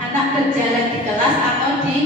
Anak berjalan di kelas atau di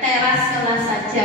teras kelas saja.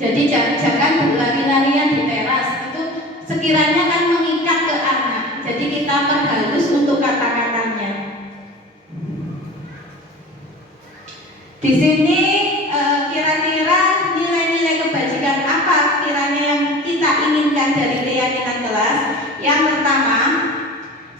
Jadi jangan berlari-larian di teras. Itu sekiranya kan mengikat ke anak. Jadi kita perhalus untuk kata-katanya. Di sini kira-kira nilai-nilai kebajikan apa kiranya yang kita inginkan dari keyakinan kelas? Yang pertama,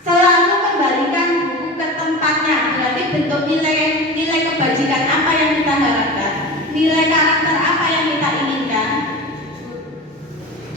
selalu kembalikan buku ke tempatnya. Berarti bentuk nilai kebajikan apa yang kita harapkan? Nilai karakter apa yang kita inginkan?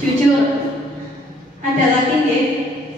Jujur. Ada lagi nggih?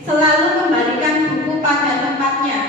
Selalu kembalikan buku pada tempatnya.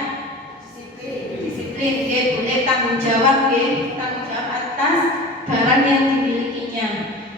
Disiplin nggih, boleh tanggung jawab nggih, tanggung jawab atas barang yang dimilikinya.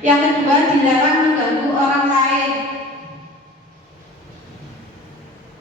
Yang kedua, dilarang mengganggu orang lain.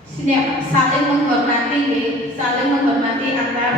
Sini saling menghormati nggih, saling menghormati antar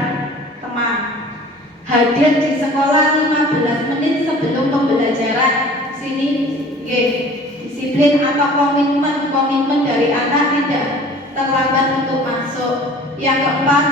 teman. Hadir di sekolah 15 menit sebelum pembelajaran. Sini nggih, disiplin atau komitmen dari anak tidak terlambat untuk masuk. Yang keempat,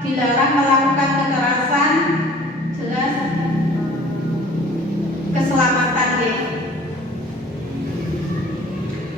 dilarang melakukan kekerasan, jelas keselamatan ya.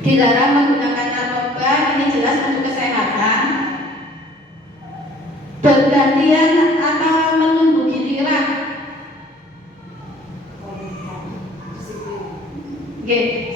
Dilarang menggunakan narkoba, ini jelas untuk kesehatan. Bergantian atau menunggu giliran.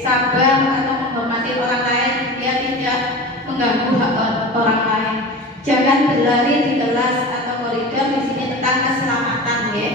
Sabar atau menghormati orang lain, dia tidak mengganggu hak orang lain. Jangan berlari di kelas atau koridor. Di sini tentang keselamatan ya.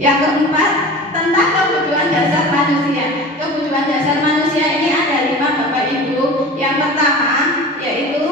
Yang keempat, tentang kebutuhan dasar manusia. Kebutuhan dasar manusia ini ada 5 Bapak Ibu. Yang pertama yaitu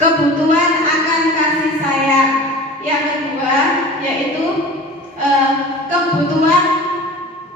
kebutuhan akan kasih sayang. Yang kedua yaitu kebutuhan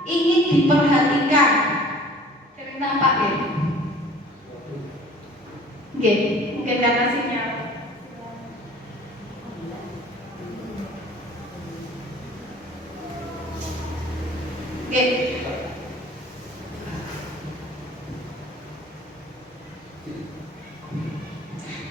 ingin diperhatikan. Kenapa ya? Mungkin karena sinyal.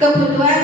Kebutuhan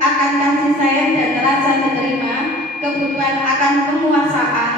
akan kasih sayang dan rasa diterima, kebutuhan akan penguasaan,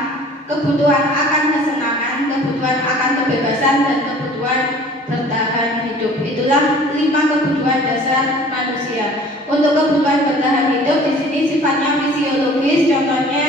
kebutuhan akan kesenangan, kebutuhan akan kebebasan, dan kebutuhan bertahan hidup. Itulah 5 kebutuhan dasar manusia. Untuk kebutuhan bertahan hidup di sini sifatnya fisiologis, contohnya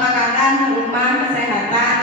makanan, rumah, kesehatan.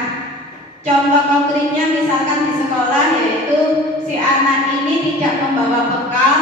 Contoh konkretnya misalkan di sekolah yaitu si anak ini tidak membawa bekal.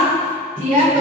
Dia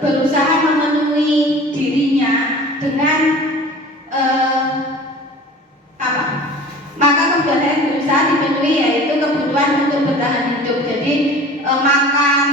berusaha memenuhi dirinya dengan maka kebutuhan yang berusaha dipenuhi yaitu kebutuhan untuk bertahan hidup. Jadi makan,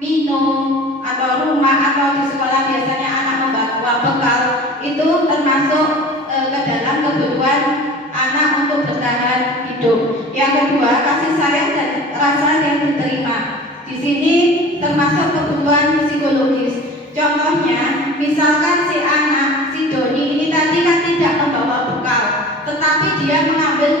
minum, atau rumah, atau di sekolah biasanya anak membawa bekal, itu termasuk ke dalam kebutuhan anak untuk bertahan hidup. Yang kedua, kasih sayang dan rasa yang diterima. Di sini termasuk kebutuhan psikologis. Contohnya, misalkan si anak, si Doni ini tadi kan tidak membawa bekal, tetapi dia mengambil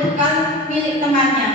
bekal milik temannya.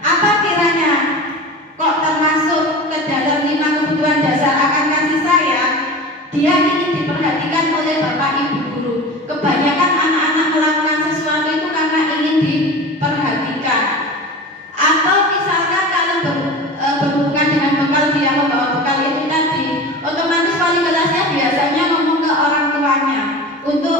Apa kira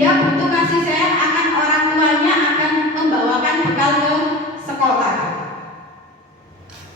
dia butuh kasih sayang akan orang tuanya, akan membawakan bekal ke sekolah.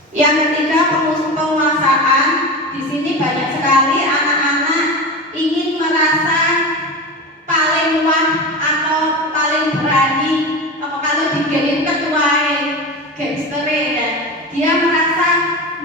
Yang ketiga, penguasaan. Di sini banyak sekali anak-anak ingin merasa paling wah atau paling berani. Kalau dikirim ketua gangster ya, dia merasa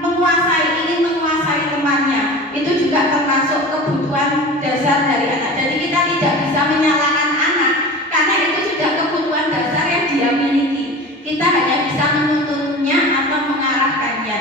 ingin menguasai temannya. Itu juga termasuk kebutuhan dasar dari anak. Jadi kita tidak bisa menyalahkan anak karena itu sudah kebutuhan dasar yang dia miliki. Kita hanya bisa menuntunnya atau mengarahkannya.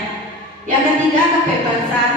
Yang ketiga, kebebasan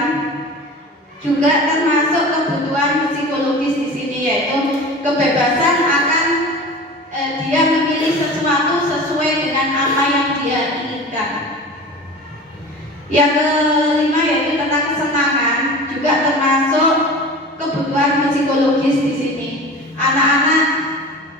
juga termasuk kebutuhan psikologis di sini, yaitu kebebasan akan dia memilih sesuatu sesuai dengan apa yang dia inginkan. Yang kelima yaitu tentang kesenangan, juga termasuk kebutuhan psikologis di sini. Anak-anak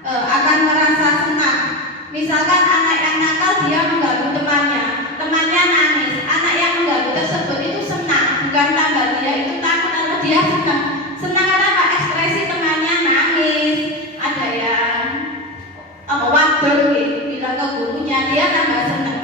akan merasa senang. Misalkan anak yang nakal dia mengganggu temannya nangis. Anak yang mengganggu tersebut itu senang, bukan tambah dia itu takut atau dia senang. Senang apa? Ekspresi temannya nangis, ada yang waduh bilang ke gurunya, dia tambah senang.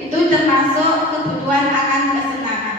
Itu termasuk kebutuhan akan kesenangan.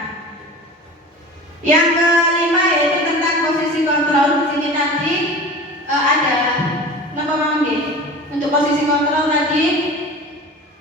Yang kelima yaitu tentang posisi kontrol. Di sini nanti ada nama manggil. Untuk posisi kontrol tadi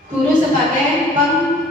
guru sebagai penghukum.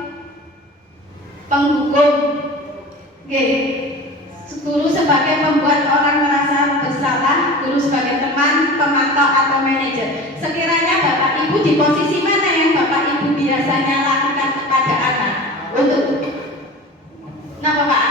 Guru sebagai pembuat orang merasa bersalah, guru sebagai teman, pemantau atau manajer. Sekiranya Bapak Ibu di posisi mana yang Bapak Ibu biasanya lakukan kepada anak? Untuk kenapa Pak?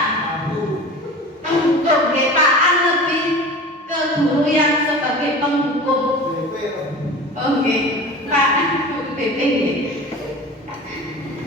Penghukum. Pak An lebih ke guru yang sebagai penghukum. Oke, Pak guru BP.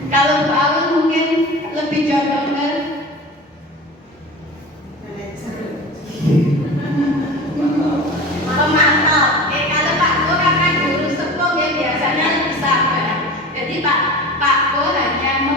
Kalau Bu Aul mungkin lebih condong ke pemantau. Kalau Pak Bo karena guru sepuh biasanya lebih sabar. Jadi Pak Bo hanya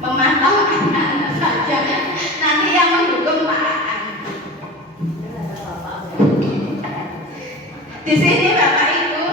memantau anak-anak saja. Nanti yang mendukung Pak An. Di sini Bapak Ibu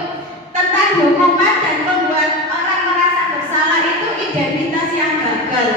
tentang hukuman dan membuat orang merasa bersalah itu identitas yang gagal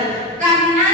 karena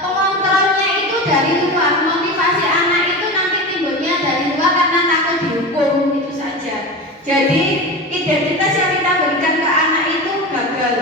pengontrolnya itu dari luar. Motivasi anak itu nanti timbulnya dari luar karena takut dihukum, itu saja. Jadi identitas yang kita berikan ke anak itu gagal.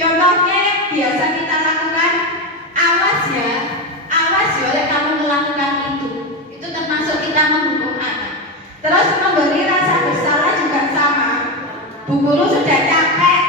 Contohnya biasa kita lakukan, awas ya kamu melakukan itu termasuk kita menghukum anak. Terus memberi rasa bersalah juga sama. Bu guru sudah capek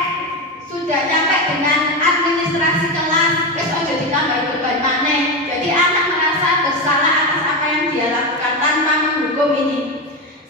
dengan administrasi kelas, terus ojo ditambah beban maneh. Jadi anak merasa bersalah atas apa yang dia lakukan tanpa menghukum ini.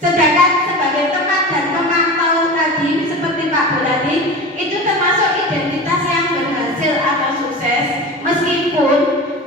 Sedangkan sebagai teman dan pemantau tadi seperti Pak Buladi, itu termasuk identitas yang berhasil atau sukses, meskipun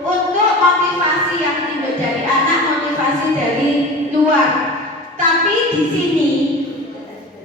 untuk motivasi yang timbul dari anak, motivasi dari luar. Tapi di sini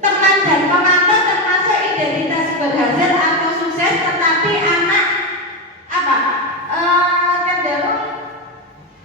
teman dan pemantau termasuk identitas berhasil atau sukses, tetapi anak cenderung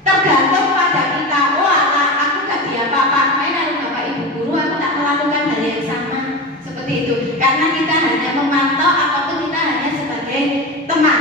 tergantung pada kita. Oh anak aku gak diapa-apa, main Bapak Ibu guru aku tak melakukan hal yang sama seperti itu. Karena kita hanya memantau ataupun kita hanya sebagai teman.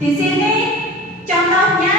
Di sini contohnya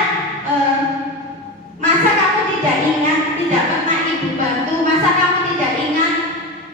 masa kamu tidak ingat, tidak pernah ibu bantu, masa kamu tidak ingat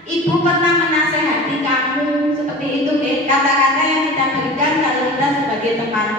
ibu pernah menasehati kamu, seperti itu kata-kata yang kita berikan kalau kita sebagai teman.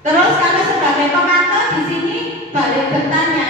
Terus kalau sebagai pemantau di sini balik bertanya,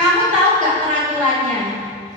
kamu tahu gak peraturannya?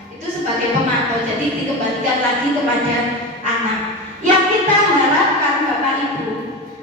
Itu sebagai pemantau, jadi dikembalikan lagi kepada anak. Yang kita harapkan Bapak Ibu,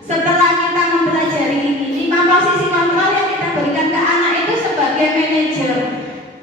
setelah kita mempelajari ini, 5 posisi kontrol yang kita berikan ke anak itu sebagai manajer.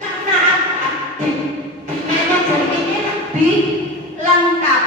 Karena apa? Manajer ini lebih lengkap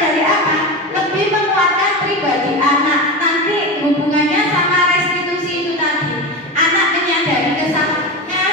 dari apa? Lebih menguatkan pribadi anak. Nanti hubungannya sama restitusi itu tadi. Anak menyadari kesalahannya,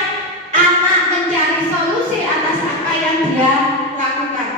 anak mencari solusi atas apa yang dia lakukan.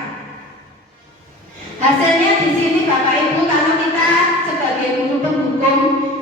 Hasilnya di sini Bapak Ibu, kalau kita sebagai guru penghukum,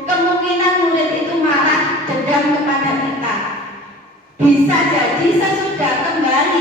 kemungkinan murid itu marah, dendam kepada kita. Bisa jadi sesudah kembali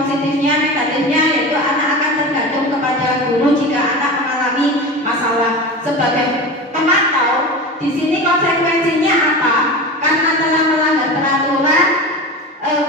positifnya, negatifnya, yaitu anak akan tergantung kepada guru jika anak mengalami masalah. Sebagai pemantau, di sini konsekuensinya apa? Karena telah melanggar peraturan,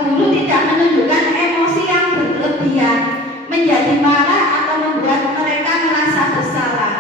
guru tidak menunjukkan emosi yang berlebihan, menjadi marah atau membuat mereka merasa bersalah.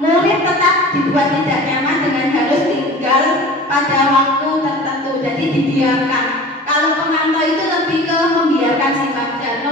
Murid tetap dibuat tidak nyaman dengan harus tinggal pada waktu tertentu, jadi dibiarkan. Kalau pemantau itu lebih ke membiarkan si dan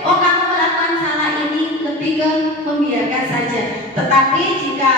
oh kamu melakukan salah ini, lebih ke membiarkan saja. Tetapi jika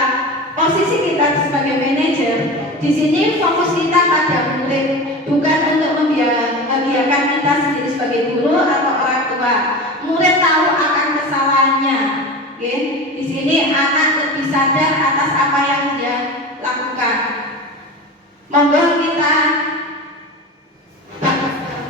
posisi kita sebagai manajer, di sini fokus kita pada murid, bukan untuk membiarkan kita sendiri sebagai guru atau orang tua. Murid tahu akan kesalahannya. Oke, di sini anak lebih sadar atas apa yang dia lakukan. Monggo kita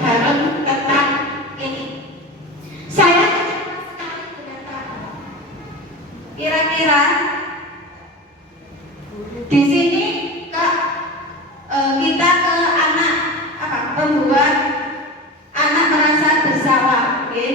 bareng tentang ini. Saya kira-kira di sini kita ke anak membuat anak merasa bersalah. Oke,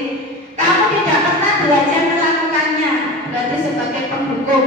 kamu tidak pernah belajar melakukannya, berarti sebagai penghukum.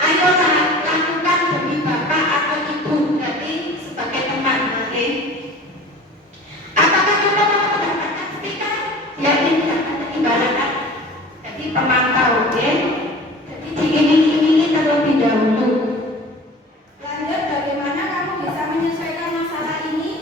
Ayolah lakukan demi bapak atau ibu, berarti sebagai teman. Oke, apakah kita mau mendapatkan speaker? Ya ini ibaratkan jadi pemantau. Oke, jadi diiming-imingi terlebih dahulu. Lanjut, bagaimana kamu bisa menyelesaikan masalah ini?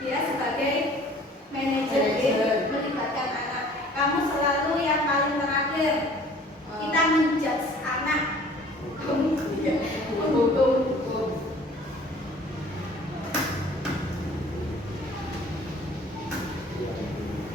Dia sebagai manajer melibatkan anak. Kamu selalu yang paling terakhir. Kita menjudge anak.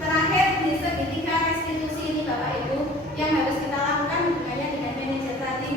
Terakhir di segitiga restitusi ini Bapak Ibu, yang harus kita lakukan hubungannya dengan manajer tadi.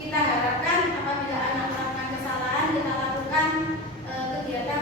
Kita harapkan apabila anak melakukan kesalahan, kita lakukan kegiatan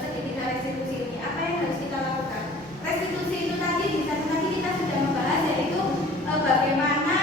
segitiga restitusi ini. Apa yang harus kita lakukan? Restitusi itu tadi di satu lagi kita sudah membahas, yaitu bagaimana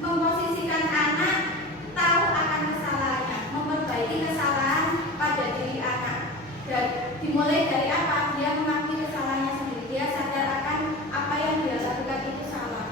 memposisikan anak tahu akan kesalahannya, memperbaiki kesalahan pada diri anak. Dan dimulai dari apa? Dia mengakui kesalahannya sendiri, dia sadar akan apa yang dia lakukan itu salah.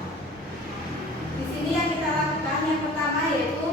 Di sini yang kita lakukan yang pertama yaitu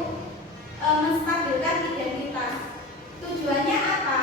menstabilkan identitas. Tujuannya apa?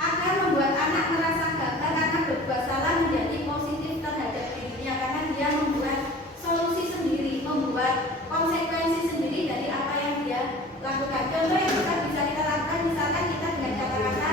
Agar membuat anak merasa gagal karena berbuat salah, menjadi positif terhadap dirinya karena dia membuat solusi sendiri, membuat konsekuensi sendiri dari apa yang dia lakukan. Contoh yang bisa kita lakukan, misalkan kita dengan kata-kata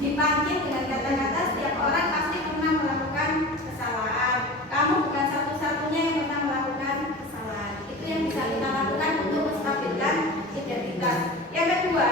dipancing dengan kata-kata setiap orang pasti pernah melakukan kesalahan. Kamu bukan satu-satunya yang pernah melakukan kesalahan. Itu yang bisa kita lakukan untuk menstabilkan identitas. Yang kedua,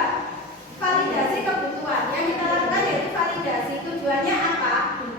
validasi kebutuhan. Yang kita lakukan yaitu validasi. Tujuannya apa?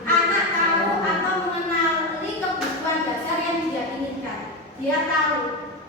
Anak tahu atau mengenali kebutuhan dasar yang dia inginkan. Dia tahu,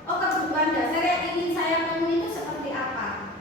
oh kebutuhan dasar yang ingin saya penuhi itu seperti apa.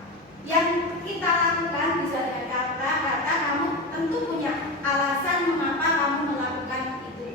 Yang kita lakukan bisa dengan kata-kata, kamu tentu punya alasan mengapa kamu melakukan itu.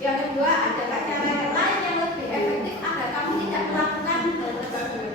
Yang kedua, adakah cara lain yang lebih efektif agar kamu tidak melakukan hal tersebut.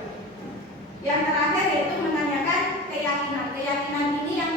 Yang terakhir yaitu menanyakan keyakinan. Keyakinan ini yang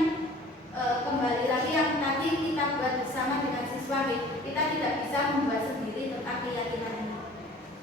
kembali lagi yang nanti kita buat bersama dengan siswa. Kita tidak bisa membuat sendiri tentang keyakinan ini.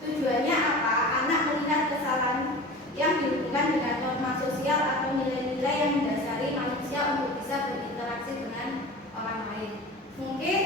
Tujuannya apa? Anak melihat kesalahan yang dihubungkan dengan norma sosial atau nilai-nilai yang mendasari manusia untuk bisa berinteraksi dengan orang lain. Mungkin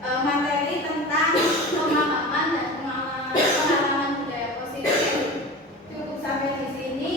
materi tentang pemahaman dan pengalaman budaya positif cukup sampai di sini.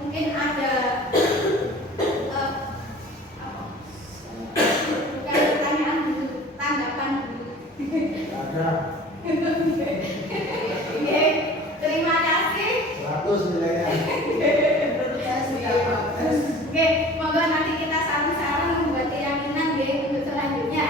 Mungkin ada bukan pertanyaan dulu, tanggapan dulu. Ada. Oke, terima kasih. 100 nilainya. Oke, moga nanti kita sama-sama membuat keyakinan untuk selanjutnya.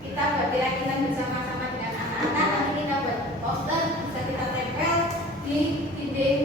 Kita buat keyakinan bersama-sama dengan anak-anak. Nanti kita buat poster, bisa kita tempel di dinding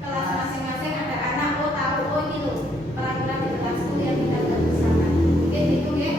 kelas masing-masing agar anak tahu ini loh peraturan di kelasku yang kita buat bersama. Mungkin itu ya.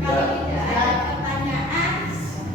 Kalau tidak ada pertanyaan,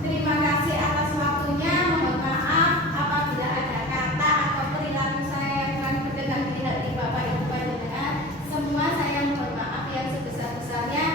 terima kasih atas waktunya. Mohon maaf apabila ada kata atau perilaku saya yang kurang berkenan di hati Bapak Ibu panjenengan. Semua saya mohon maaf yang sebesar-besarnya.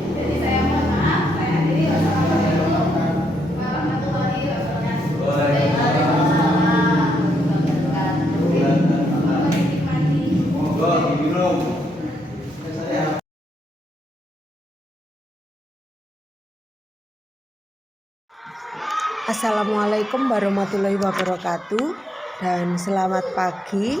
Assalamualaikum warahmatullahi wabarakatuh dan selamat pagi.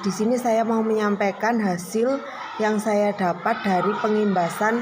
Di sini saya mau menyampaikan hasil yang saya dapat dari pengimbasan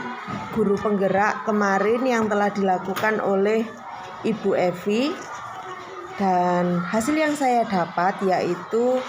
guru penggerak kemarin yang telah dilakukan oleh Ibu Evi. Dan hasil yang saya dapat yaitu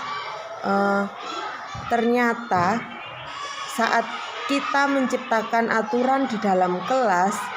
ternyata saat kita menciptakan aturan di dalam kelas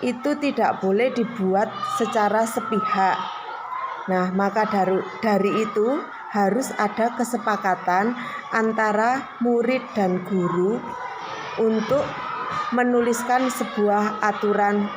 itu tidak boleh dibuat secara sepihak. Nah, maka dari itu harus ada kesepakatan antara murid dan guru untuk menuliskan sebuah aturan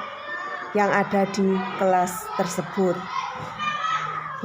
yang ada di kelas tersebut.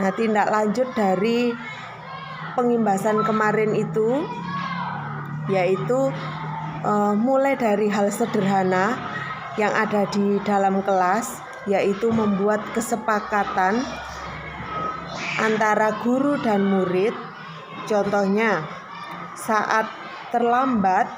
Nah, tindak lanjut dari pengimbasan kemarin itu yaitu mulai dari hal sederhana yang ada di dalam kelas, yaitu membuat kesepakatan antara guru dan murid. Contohnya, saat terlambat,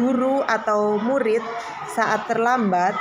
guru atau murid saat terlambat,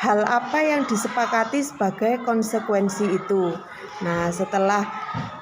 hal apa yang disepakati sebagai konsekuensi itu. Nah, setelah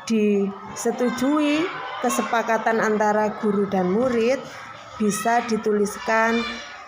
disetujui kesepakatan antara guru dan murid, bisa dituliskan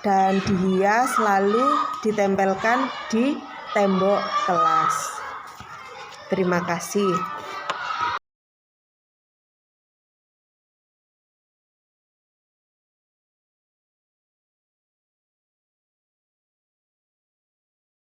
dan dihias lalu ditempelkan di tembok kelas. Terima kasih.